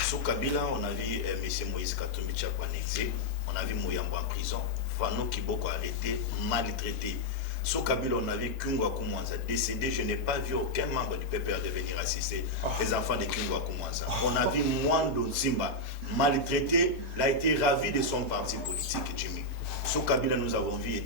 Sous Kabila, on a vu M. Moïse Katumbi Tchakwanexé, on a vu Mouyambo en prison, Fano Kiboko arrêté, maltraité. Sous Kabila, on a vu Kungwa Kumwanza décédé. Je n'ai pas vu aucun membre du PPR de venir assister les enfants de Kungwa Kumwanza. On a vu Mwando Zimba maltraité. Il a été ravi de son parti politique, Jimmy. Sous Kabila, nous avons vu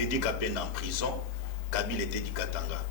Edi Kapena en prison. Kabila était du Katanga.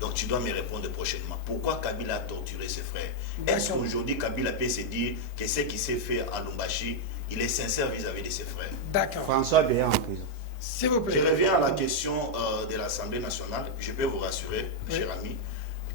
Donc tu dois me répondre prochainement. Pourquoi Kabila a torturé ses frères? Est-ce qu'aujourd'hui Kabila peut se dire que ce qui s'est fait à Lumbashi, il est sincère vis-à-vis de ses frères? D'accord. François Béat en prison. S'il vous plaît. Je reviens à la question de l'Assemblée nationale. Je peux vous rassurer, cher ami,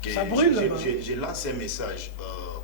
que j'ai lancé un message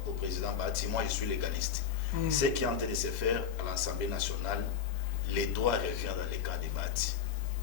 au président Bati. Moi, je suis légaliste. Ce qui est en train de se faire à l'Assemblée nationale, les droits reviennent dans les cas de Bati.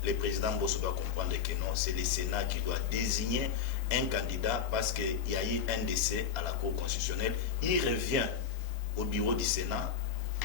Le président Bosso doit comprendre que non, c'est le Sénat qui doit désigner un candidat parce qu'il y a eu un décès à la Cour constitutionnelle. Il revient au bureau du Sénat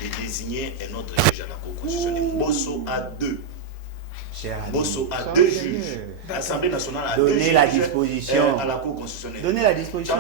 de désigner un autre juge à la Cour constitutionnelle. Bosso a deux. Bosso a deux juges. L'Assemblée nationale a deux juges la disposition à la Cour constitutionnelle. Donnez la disposition.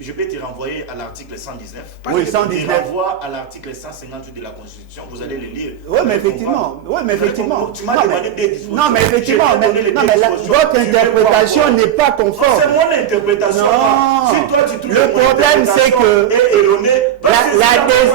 Je peux te renvoyer à l'article 119. Oui, 119. Je renvoie à l'article 158 de la Constitution. Vous allez le lire. Oui, mais effectivement. Oui, mais effectivement. Tu m'as demandé des dispositions. Non, mais effectivement. Votre interprétation n'est pas conforme. C'est mon interprétation. Non. Si toi tu trouves le problème, c'est que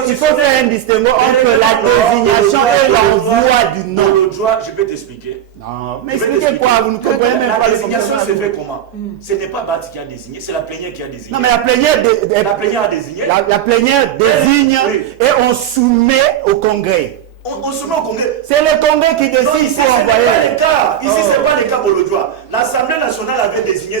il faut faire un distinguo entre la désignation et l'envoi du nom. Je peux t'expliquer. Non, mais expliquez quoi? Vous ne comprenez même pas. La désignation se fait comment? Ce n'est pas Bati qui a désigné, c'est la plénière qui a désigné. Non, mais la plénière a désigné. La plénière désigne et on soumet au Congrès. On soumet au Congrès. C'est le Congrès qui décide ici, pour envoyer. Ici, ce n'est pas le cas Bolodjoa. L'Assemblée nationale avait désigné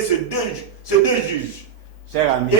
ces deux juges. Cher ami, ça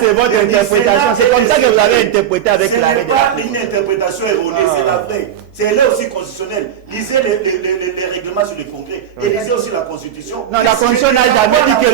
c'est votre interprétation. C'est comme ça que vous avez interprété avec l'arrêt de la Cour. Ce n'est pas une interprétation erronée, c'est la vraie. C'est là aussi constitutionnel. Lisez les règlements sur le Congrès et lisez aussi la Constitution. Non, la Constitution n'a jamais dit que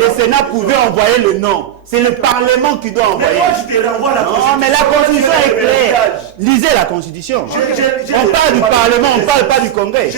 le Sénat pouvait envoyer le nom. C'est le Parlement qui doit envoyer. Mais moi, je te renvoie la Constitution. Non, mais la Constitution est claire. Lisez la Constitution. On parle du Parlement, on ne parle pas du Congrès.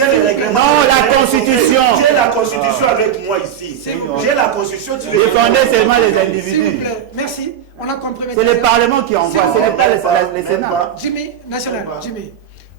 Non, la Constitution. J'ai la Constitution avec moi ici. J'ai la Constitution. Défendez seulement les individus. S'il vous plaît, merci. On a compris. C'est le Parlement qui envoie, ce n'est pas le Sénat. Jimmy, national, Jimmy.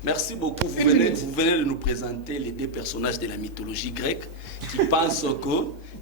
Merci beaucoup. Vous venez de nous présenter les deux personnages de la mythologie grecque qui pensent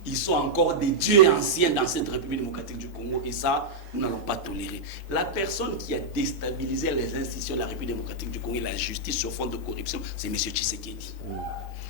qu'ils sont encore des dieux anciens dans cette République démocratique du Congo et ça, nous n'allons pas tolérer. La personne qui a déstabilisé les institutions de la République démocratique du Congo et la justice sur fond de corruption, c'est M. Tshisekedi.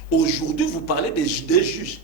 Aujourd'hui, vous parlez des juges.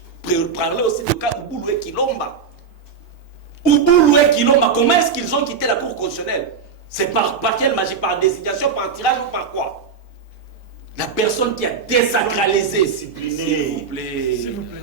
Parlez aussi du cas Ubulu Kilomba. Ubulu Kilomba, comment est-ce qu'ils ont quitté la Cour constitutionnelle? C'est par quelle magie? Par désignation, par tirage ou par quoi? La personne qui a désacralisé, s'il vous plaît. S'il vous plaît.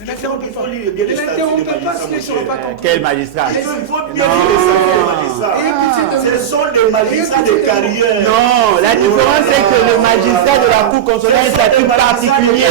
Ne l'interrompez pas. Ne l'interrompez pas, sinon je ne serai pas compris. Quel magistrat? Il faut bien ce sont des magistrats de carrière. Non, la différence c'est que le magistrat de la Cour constitutionnelle est un statut particulier.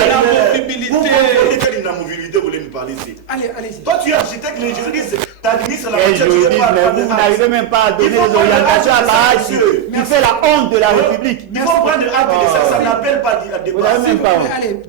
Vous voulez nous parler ici. Allez-y. Toi, tu es architecte, les juristes, tu administres la matière. Mais vous n'arrivez même pas à donner des orientations à Bahati. Tu fais la honte de la République. Il faut prendre acte de ça, ça n'appelle pas à débat.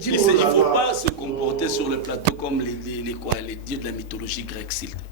Il ne faut pas se comporter sur le plateau comme les dieux de la mythologie grecque, s'il te plaît.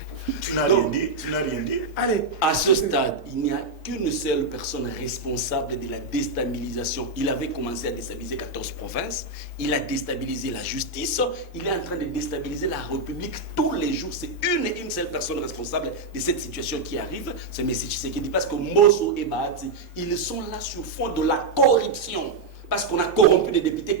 Tu n'as rien dit, tu n'as rien dit. Allez. À ce stade, il n'y a qu'une seule personne responsable de la déstabilisation. Il avait commencé à déstabiliser 14 provinces, il a déstabilisé la justice, il est en train de déstabiliser la République tous les jours. C'est une seule personne responsable de cette situation qui arrive, c'est M. Tshisekedi, parce que Mbosso et Bahati, ils sont là sur fond de la corruption. Parce qu'on a corrompu des députés.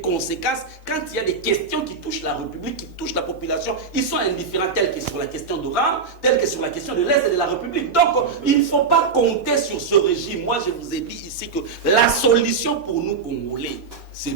Conséquence, quand il y a des questions qui touchent la République, qui touchent la population, ils sont indifférents, tels que sur la question de RAM, tels que sur la question de l'Est de la République. Donc, il ne faut pas compter sur ce régime. Moi, je vous ai dit ici que la solution pour nous, Congolais, c'est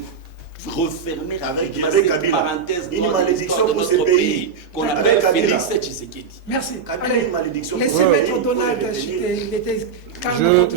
refermer avec cette Kabila. parenthèse Une dans malédiction l'histoire de pour ce notre pays. pays qu'on Avec appelle Kabila. Félix Tshisekedi. Merci. Kabila, Allez, une malédiction. laissez Ouais. Maître Oui, Donald oui, chuter. Il était calme.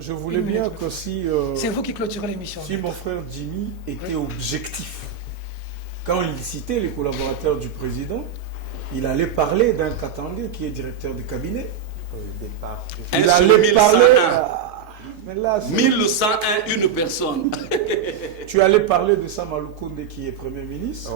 Je voulais bien qu'aussi... C'est vous qui clôturez l'émission. Si mon frère Jimmy était objectif, quand il citait les collaborateurs du président, il allait parler d'un Katangé qui est directeur de cabinet. Un Il sur allait 1101. parler... Mais là, 1101, une personne. tu allais parler de Sama Lukonde qui est Premier ministre.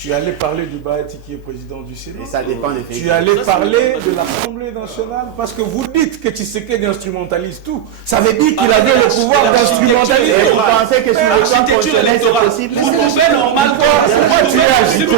Tu allais parler du Bahati qui est président du Sénat. Et ça dépend des faits. Tu allais parler de l'Assemblée nationale parce que vous dites que Tshisekedi instrumentalise tout. Ça veut dire qu'il avait le pouvoir d'instrumentaliser. Et vous pensez que sur le plan L'architecture constitutionnel, c'est électorale, possible? vous pouvez normalement... Pourquoi tu es agité?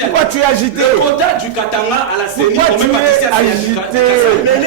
Pourquoi tu es agité? Le quota du Katanga à la CENI, Pourquoi tu es agité?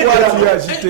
Pourquoi tu es agité?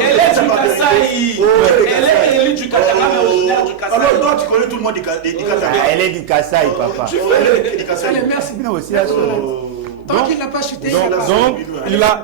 Elle est du Kasaï. Elle est élue du Katanga, mais originaire du Kasaï. Alors toi, tu connais tout le monde du Katanga. Elle est du Kasaï, papa. Allez, merci. Non, aussi, Tant qu'il n'a pas chuté, Donc,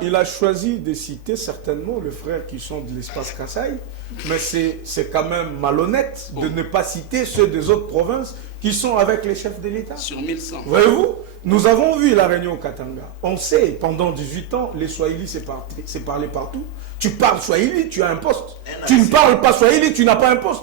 il a choisi de citer certainement les frères qui sont de l'espace Kasaï, mais c'est quand même malhonnête de ne pas citer ceux des autres provinces qui sont avec les chefs de l'État. Sur 1100. Voyez-vous, nous avons vu la réunion au Katanga. On sait, pendant 18 ans, les Swahili s'est parlé partout. Tu parles Swahili, tu as un poste. Tu ne parles pas Swahili, tu n'as pas un poste.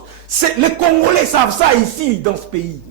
Les Congolais savent ça ici, dans ce pays.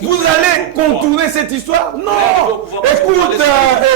Vous allez contourner cette histoire? Non.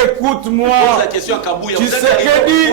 Écoute-moi. Tshisekedi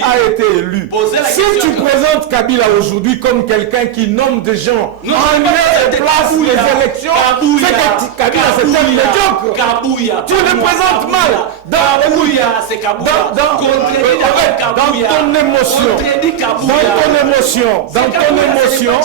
a été élu. Si tu présentes Kabila aujourd'hui comme quelqu'un qui nomme des gens en et place les élections, c'est que Kabila c'est un médiocre. Tu le présentes mal. Dans ton émotion,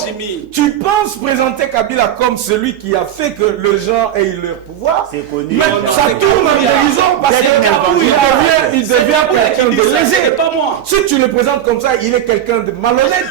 tu penses présenter Kabila comme celui qui a fait que les gens aient leur pouvoir. C'est connu. Mais ça tourne en dérision parce qu'il devient quelqu'un de léger. Si tu le présentes comme ça, il est quelqu'un de malhonnête,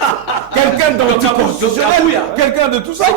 quelqu'un d'anticonstitutionnel, quelqu'un de tout ça.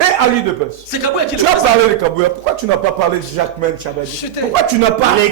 Et Ali de Pes. Tu as parlé de Kabouya. Pourquoi tu n'as pas parlé de Jacques-Men Chabadi? Pourquoi tu n'as pas parlé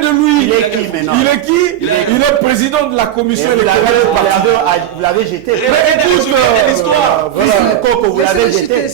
de lui? Il est qui maintenant? Il est qui? Il est président de la commission électorale. Vous l'avez jeté. Écoute, vous l'avez jeté.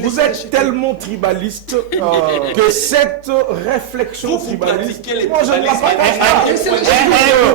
Vous êtes tellement tribaliste que cette réflexion tribaliste, moi je ne la partage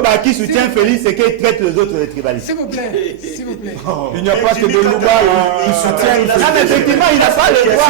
pas. Qui soutient Félix, c'est qu'il traite les autres de tribalistes. S'il vous plaît, s'il vous plaît. Il n'y a pas que de Louba, il soutient. Non, mais effectivement, il n'a pas le droit.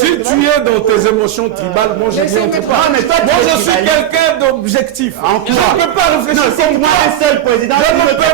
Si tu es dans tes émotions tribales, moi je n'y entre pas. Moi je suis quelqu'un d'objectif. Je ne peux pas réfléchir comme toi. Je ne peux pas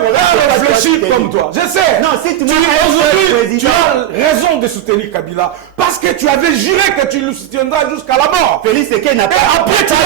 réfléchir comme toi. Je sais. Non, si tu aujourd'hui, tu as raison de soutenir Kabila parce que tu avais juré que tu le soutiendras jusqu'à la mort. Félix Tshisekedi n'a pas après tu as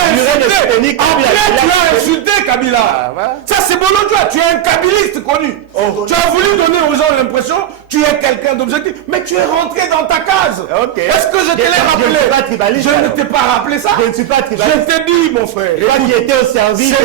insulté Kabila. Ça c'est Bolodjoa, tu es un kabiliste connu. Tu as voulu donner aux gens l'impression tu es quelqu'un d'objectif, mais tu es rentré dans ta case. Est-ce que je te l'ai rappelé? Je ne t'ai pas rappelé ça. Je ne suis pas tribaliste. Je t'ai dit, mon frère. Toi qui étais au service. Ce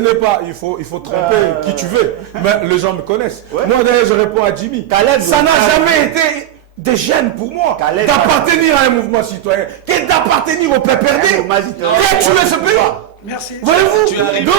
n'est pas. Il faut tromper qui tu veux. Mais les gens me connaissent. Moi d'ailleurs, je réponds à Jimmy. Ça n'a jamais été des gênes pour moi d'appartenir à un mouvement citoyen, d'appartenir au PPRD. Qui tu es ce pays? Merci. Voyez-vous, donc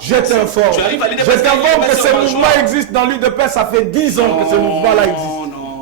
je t'informe que ce mouvement existe dans l'UDPS, ça fait 10 ans que ce mouvement-là existe.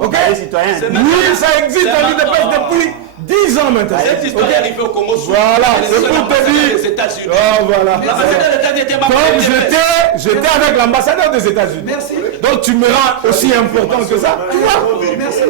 Ok? Oui, ça existe dans l'UDPS depuis 10 ans maintenant. Cette histoire est arrivée au Congo. Voilà, c'est pour te dire. Oh, voilà. Donc j'étais avec l'ambassadeur des États-Unis. Merci. Donc tu me rends aussi important que ça. Tu vois? Merci.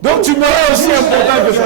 Donc tu me rends aussi important que ça.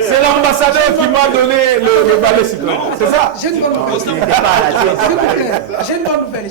C'est l'ambassadeur qui m'a donné le balai citoyen. C'est ça? J'ai une bonne nouvelle. Tu n'étais pas à la tête. J'ai une bonne nouvelle.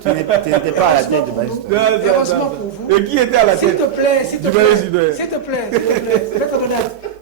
Tu n'étais pas à la tête du balai citoyen. Heureusement pour vous. Et qui était à la tête? S'il te plaît, du balai citoyen?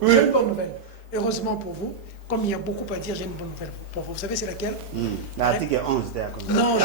J'ai une bonne nouvelle. Heureusement pour vous. Comme il y a beaucoup à dire, j'ai une bonne nouvelle pour vous. Vous savez c'est laquelle? L'article 11 était à comme ça. Non,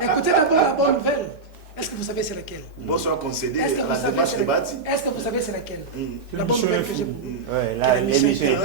écoutez d'abord la bonne nouvelle. Est-ce que vous savez c'est laquelle? Bonsoir concédé à la démarche de Bati. Est-ce que vous savez c'est laquelle? La bonne nouvelle que j'ai pour vous. Oui, là, l'émission est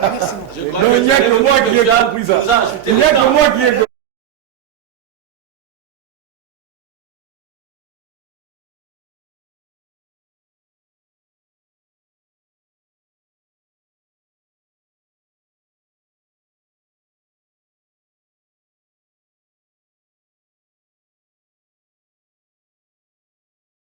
Merci. Non, il n'y a que moi qui ai compris ça. Il n'y a que moi qui ai compris.